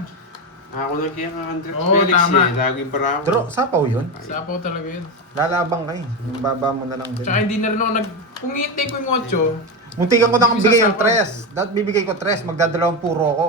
Ako lang kaya ka Andres Oo, Felix tama. eh. Laging para ako. Pero, sapaw yun. Sapaw talaga yun. Lalabang kayo. Yung baba mo na lang din. Tsaka hindi na rin ako kung hihintay ko yung 8, Muntikan ko na kung Ibig bigay yung sasapaw. 3. Dapat bibigay ko 3. Magdadalawang puro ako.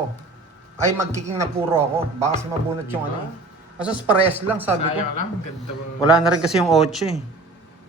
Ay, magkiking na puro ako. Baka kasi mabunot yung ano. Asas pares lang, sabi ko. sayang lang. Ganda mo. Wala na rin kasi yung 8 eh.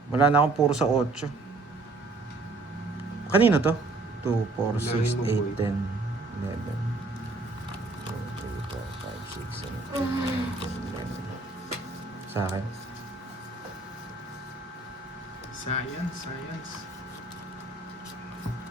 Wala na akong puro sa 8. Kanino to? 2, 4, 6, 8, 10, 11. 2, 3, 4, 5, 6, 7, 8, 9, 10, 11. Sa akin. Science.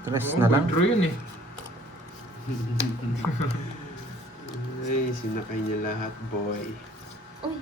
Tres na lang. Draw yun eh. Ay, sinakay niya lahat, boy. Uy.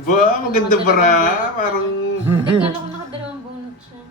Ba, maganda para. Parang, Hindi, kala ko nakadalawang bunot siya.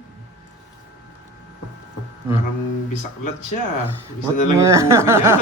parang bisaklat siya. Isa na lang yung buhay niya.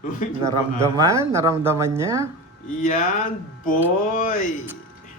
Uy, Naramdaman niya. Yan, boy.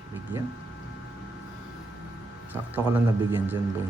Bigyan. Sakto ka lang nabigyan dyan, boy.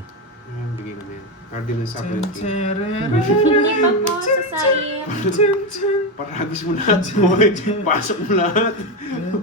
Ayan, bigay ko na yan. Cardinal sa akin. Hindi pa po sa sayang. Paragis mo lahat, boy. Pasok mo lahat.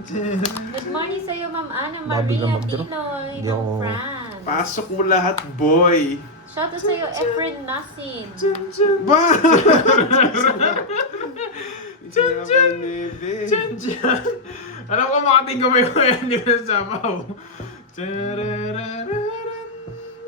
Good morning sa'yo, Ma'am Ana Baka biglang Maria mag-draw. Piloy Hindi ng ako- France. Pasok mo lahat, boy. Shoutout sa'yo, Efren Nasin. Ba! Nebe. Alam ko makating ko yung hindi ko nasapaw.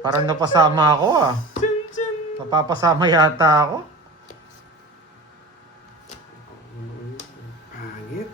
Parang napasama ako ah. Napapasama yata ako. Pangit.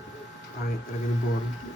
Pangit talaga ni Borgi.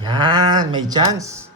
Yan, may chance.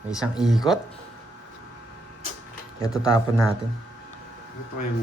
May isang ikot. Kaya tatapon natin. Ito kayong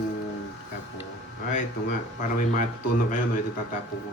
tapo. Ay, ito nga. Para may matutunan kayo, no? Ito tatapo ko.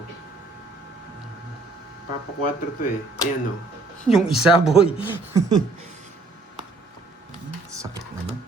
Papa 4 to eh. Ayan, no? Yung isa, boy. Sakit naman.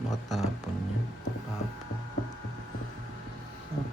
Bakit tapon niya?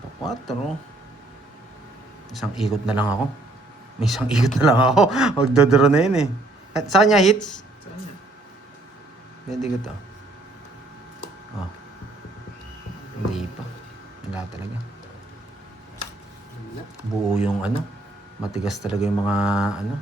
Papa 4. Isang ikot na lang ako. May isang ikot na lang ako. Magdodoro na yun eh. At sa kanya hits? Saan yan? Pwede ko to. Oh. Hindi pa. Wala talaga. Wala. Buo yung ano. Matigas talaga yung mga ano.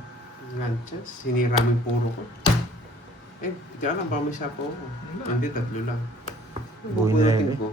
Lanchas. Sinira mo yung puro ko. Hindi alam, baka may sapo ako. Hindi, 3 lang. Buhay na Bubunutin yun. ko.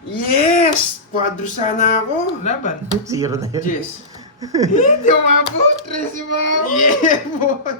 Yes! Quadro sana ako! Laban. Zero na yun. Yes. Hindi umabot. 13 ba? Yeah, boy!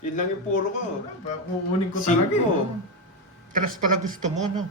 Yun lang yung puro ko. Kukunin ko talaga. 5. Tres pala gusto mo, no?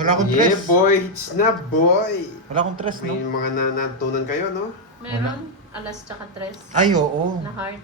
Wala akong Yeah, tres. boy! It's na, boy! Wala akong tres, May no? mga natutunan kayo, no? Meron? Alas tsaka tres. Ay, oo. Na heart.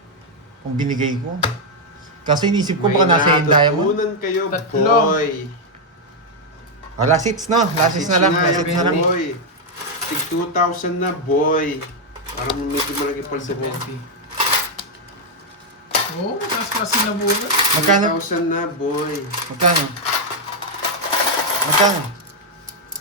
Kung binigay ko. Kaso inisip ko baka nasa yung diamond. natutunan kayo, 3. boy! Last hits, no? Last hits na lang. Last hits na lang. boy. Tig 2,000 na, boy. Para medyo malaki paldo ko. 70. Oo, mas kasi na muna. Magkano? 2,000 na, boy. Magkano? Magkano?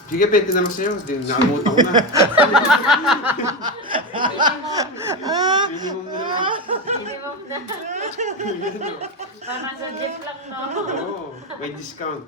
Sige, 20 na lang sa'yo. Di, nakamutan ko na. Minimum na lang. Minimum na. Parang sa jeep lang, no? Oo, may discount.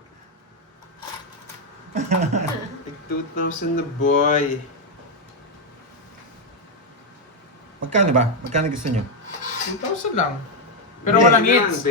Tig 2,000 na, boy. Magkano ba? Magkano gusto nyo? 2,000 lang. Pero Hindi, walang lang, hits.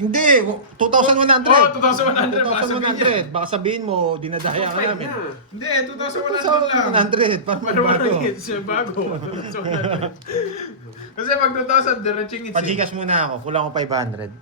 Hindi! 2,100! Oh, 2,100. Baka sabihin niya. 2,100! Baka sabihin mo, dinadaya ka namin. Hindi, 2,100 lang. 2,100! Para Pero walang magbago. hits. Bago. 2,100. Kasi pag 2,000, diretsing hits. Pajikas muna ako. Kulang ko 500.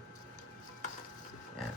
Yan.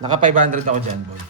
Naka 500 ako dyan, boy.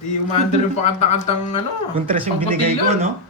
Di umandar yung pakanta-kantang ano. Kung tres yung binigay ko, pangpatilan. no?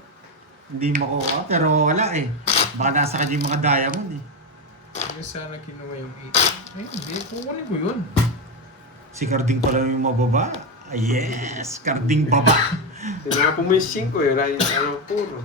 Hindi makuha. Pero wala eh. Baka nasa kanya yung mga diamond eh. Hindi sana kinuha yung 8. Ay, hindi. Kukunin ko yun. Si Carding pala yung mababa. Ah, yes! Carding baba. Tinapon mo yung 5 eh. Wala yung ano, puro.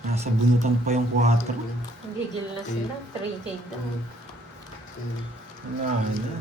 Nasa bunutan pa yung 4. Gigil na sila. 3K daw. Ano?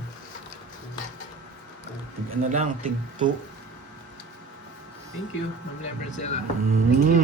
Tig ano lang, tig 2. Thank you, Ma'am Lemercella.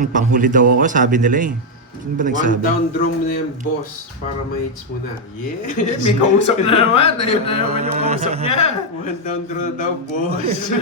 Panghuli daw ako, sabi nila eh. Ano ba One nagsabi? down draw mo na yung boss para ma-hits mo na. Yeah! May kausap na naman. Ayun na naman yung kausap niya. One down draw na daw, boss.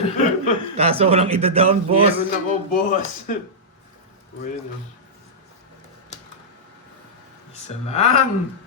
Kaso walang ida-down, boss. Meron ako, boss. O yun o. Isa lang.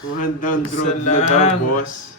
One down draw Isa na daw, lang. boss.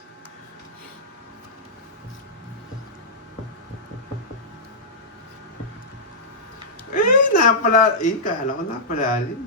Napala... kala ko napalalim.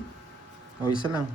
O, isa lang.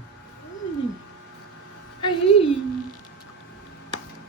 Ay!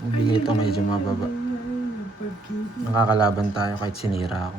Magbigay ito medyo mababa. Nakakalaban tayo kahit sinira ako.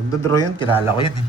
Magdodraw yun, kilala ko yun eh.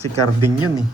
Si Carding yun eh.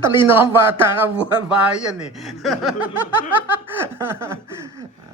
Talino kang bata ka, bayan eh.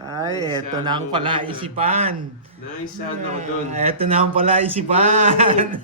Ay, eto na ang palaisipan. Nice sound ako doon. Eto na ang palaisipan.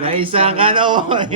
Naisa ka na, oy.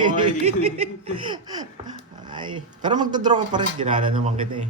Ay, pero magdodraw ka pa rin. Kilala naman kita eh.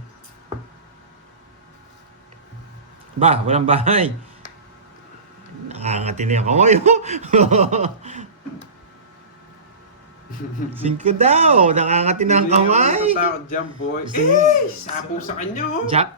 Ba, walang bahay. Nakangati niya ako ngayon. 5 daw. Nakangati na ang kamay. Hindi ako natatakot dyan, boy. Sapo sa kanya, oh. Jack.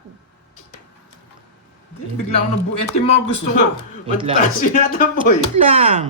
Bigla ako nabuo. Ito yung mga gusto ko. Wait lang. Mantas yata, boy. Wait lang.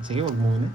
Sige, wag muna.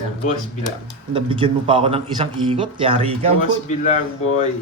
Oh, boss bilang. Nabigyan mo pa ako ng isang ikot. Yari ka, Boss boy. bilang, boy.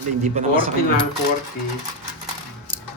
Hindi pa naman sa 40 kanya. lang, 40.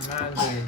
Manday.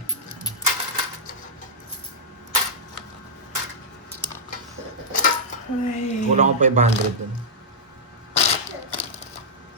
Kulang ko 500 dun.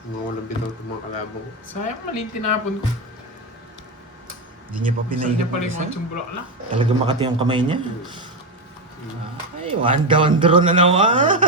Mga walang bitaw itong mga kalabang. Sayang maling tinapon ko. Hindi niya pa Saan pinaikot. niya pala ng yung isa. matsong bulaklak? Talaga makati yung kamay niya. Ay, one down draw na naman.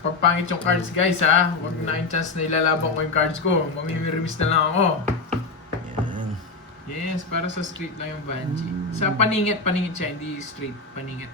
Pagpangit yung cards guys ha. Huwag na yung chance na ilalabang ko yung cards ko. Mamimirimis na lang ako. Yan. Yes, para sa street lang yung Banshee. Sa paningit siya, hindi street, paningit.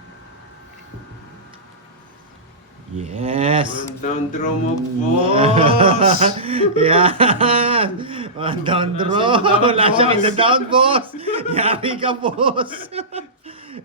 Yes. One down draw mo, boss! Yan. One down draw. Wala siyang isa down, boss. Yari ka, boss.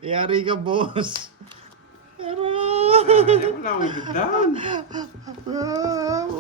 Yari ka, boss. Pero... Wala akong ibigdan.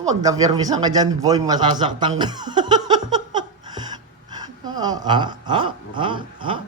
Wag na permisan ka dyan, boy. Masasaktan ka.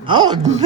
Wag na.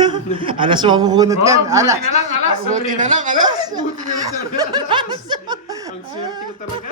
Alas, mabuhunot yan. Oh, buti na lang, alas. Buti na lang, alas. Buti na lang talaga. Ang swerte ko talaga.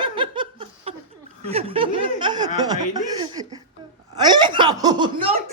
Nakakainis. Ay, nakabunot.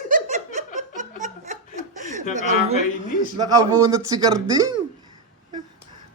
Nakakainis. Nakabunot si Carding.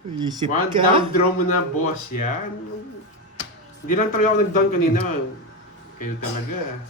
Isip One ka. down draw mo na, boss, yan. Hindi lang talaga ako nag-down kanina. Kayo talaga.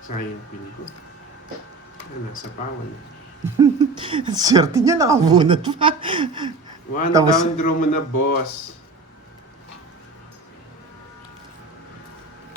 Sayang pin ko. Nasa pawan. Swerte niya, nakabunot pa. One Tapos- down draw mo na, boss.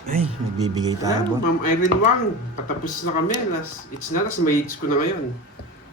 Ay, magbibigay tayo, Ayan, boy. Ma'am Irene Wang, patapos na kami. It's na, tas may hits ko na ngayon.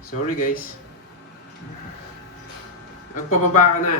Sorry, guys. Magpababa ka na.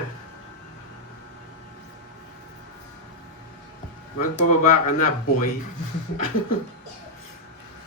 Magpababa ka na, boy.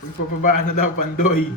Magpapabaan na daw, Pandoy.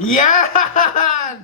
Yan!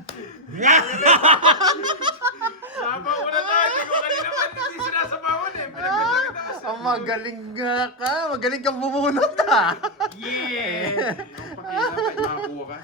Sabaw ko na tayo. Hindi ko kanina man hindi sinasabawan eh. Pinagkita kita kasi. Magaling nga ka. Magaling kang bumunot ka. Yeah! Yung pakita, makakuha ka.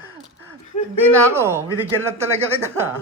Hindi na ako. Binigyan lang talaga kita.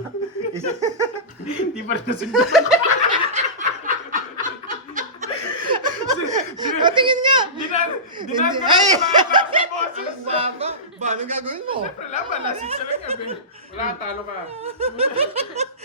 Hindi pa rin nasundan. Tingin nga. Dinaan ko Ay! na pala sa boses. Baba. Paano gagawin mo? Siyempre laban, lasit sa lang gabi. Wala, talo ka.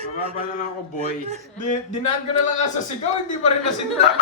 Mababa na lang ako, boy. Dinaan ko na lang nga sa sigaw, hindi pa rin nasindak.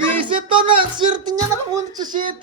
Visit to na. Swerte niya nakabunot sa 7.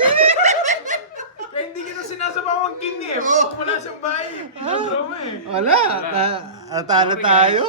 Kaya hindi kita sinasabawang king eh. Wala siyang bahay. Pinadrama eh. Wala. Talo tayo.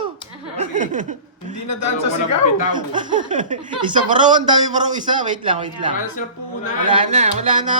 Hindi na daan sa Walang sigaw. bitaw. Isa pa raw. Ang dami pa raw isa. Wait lang, wait lang. Cancel po na. Wala na.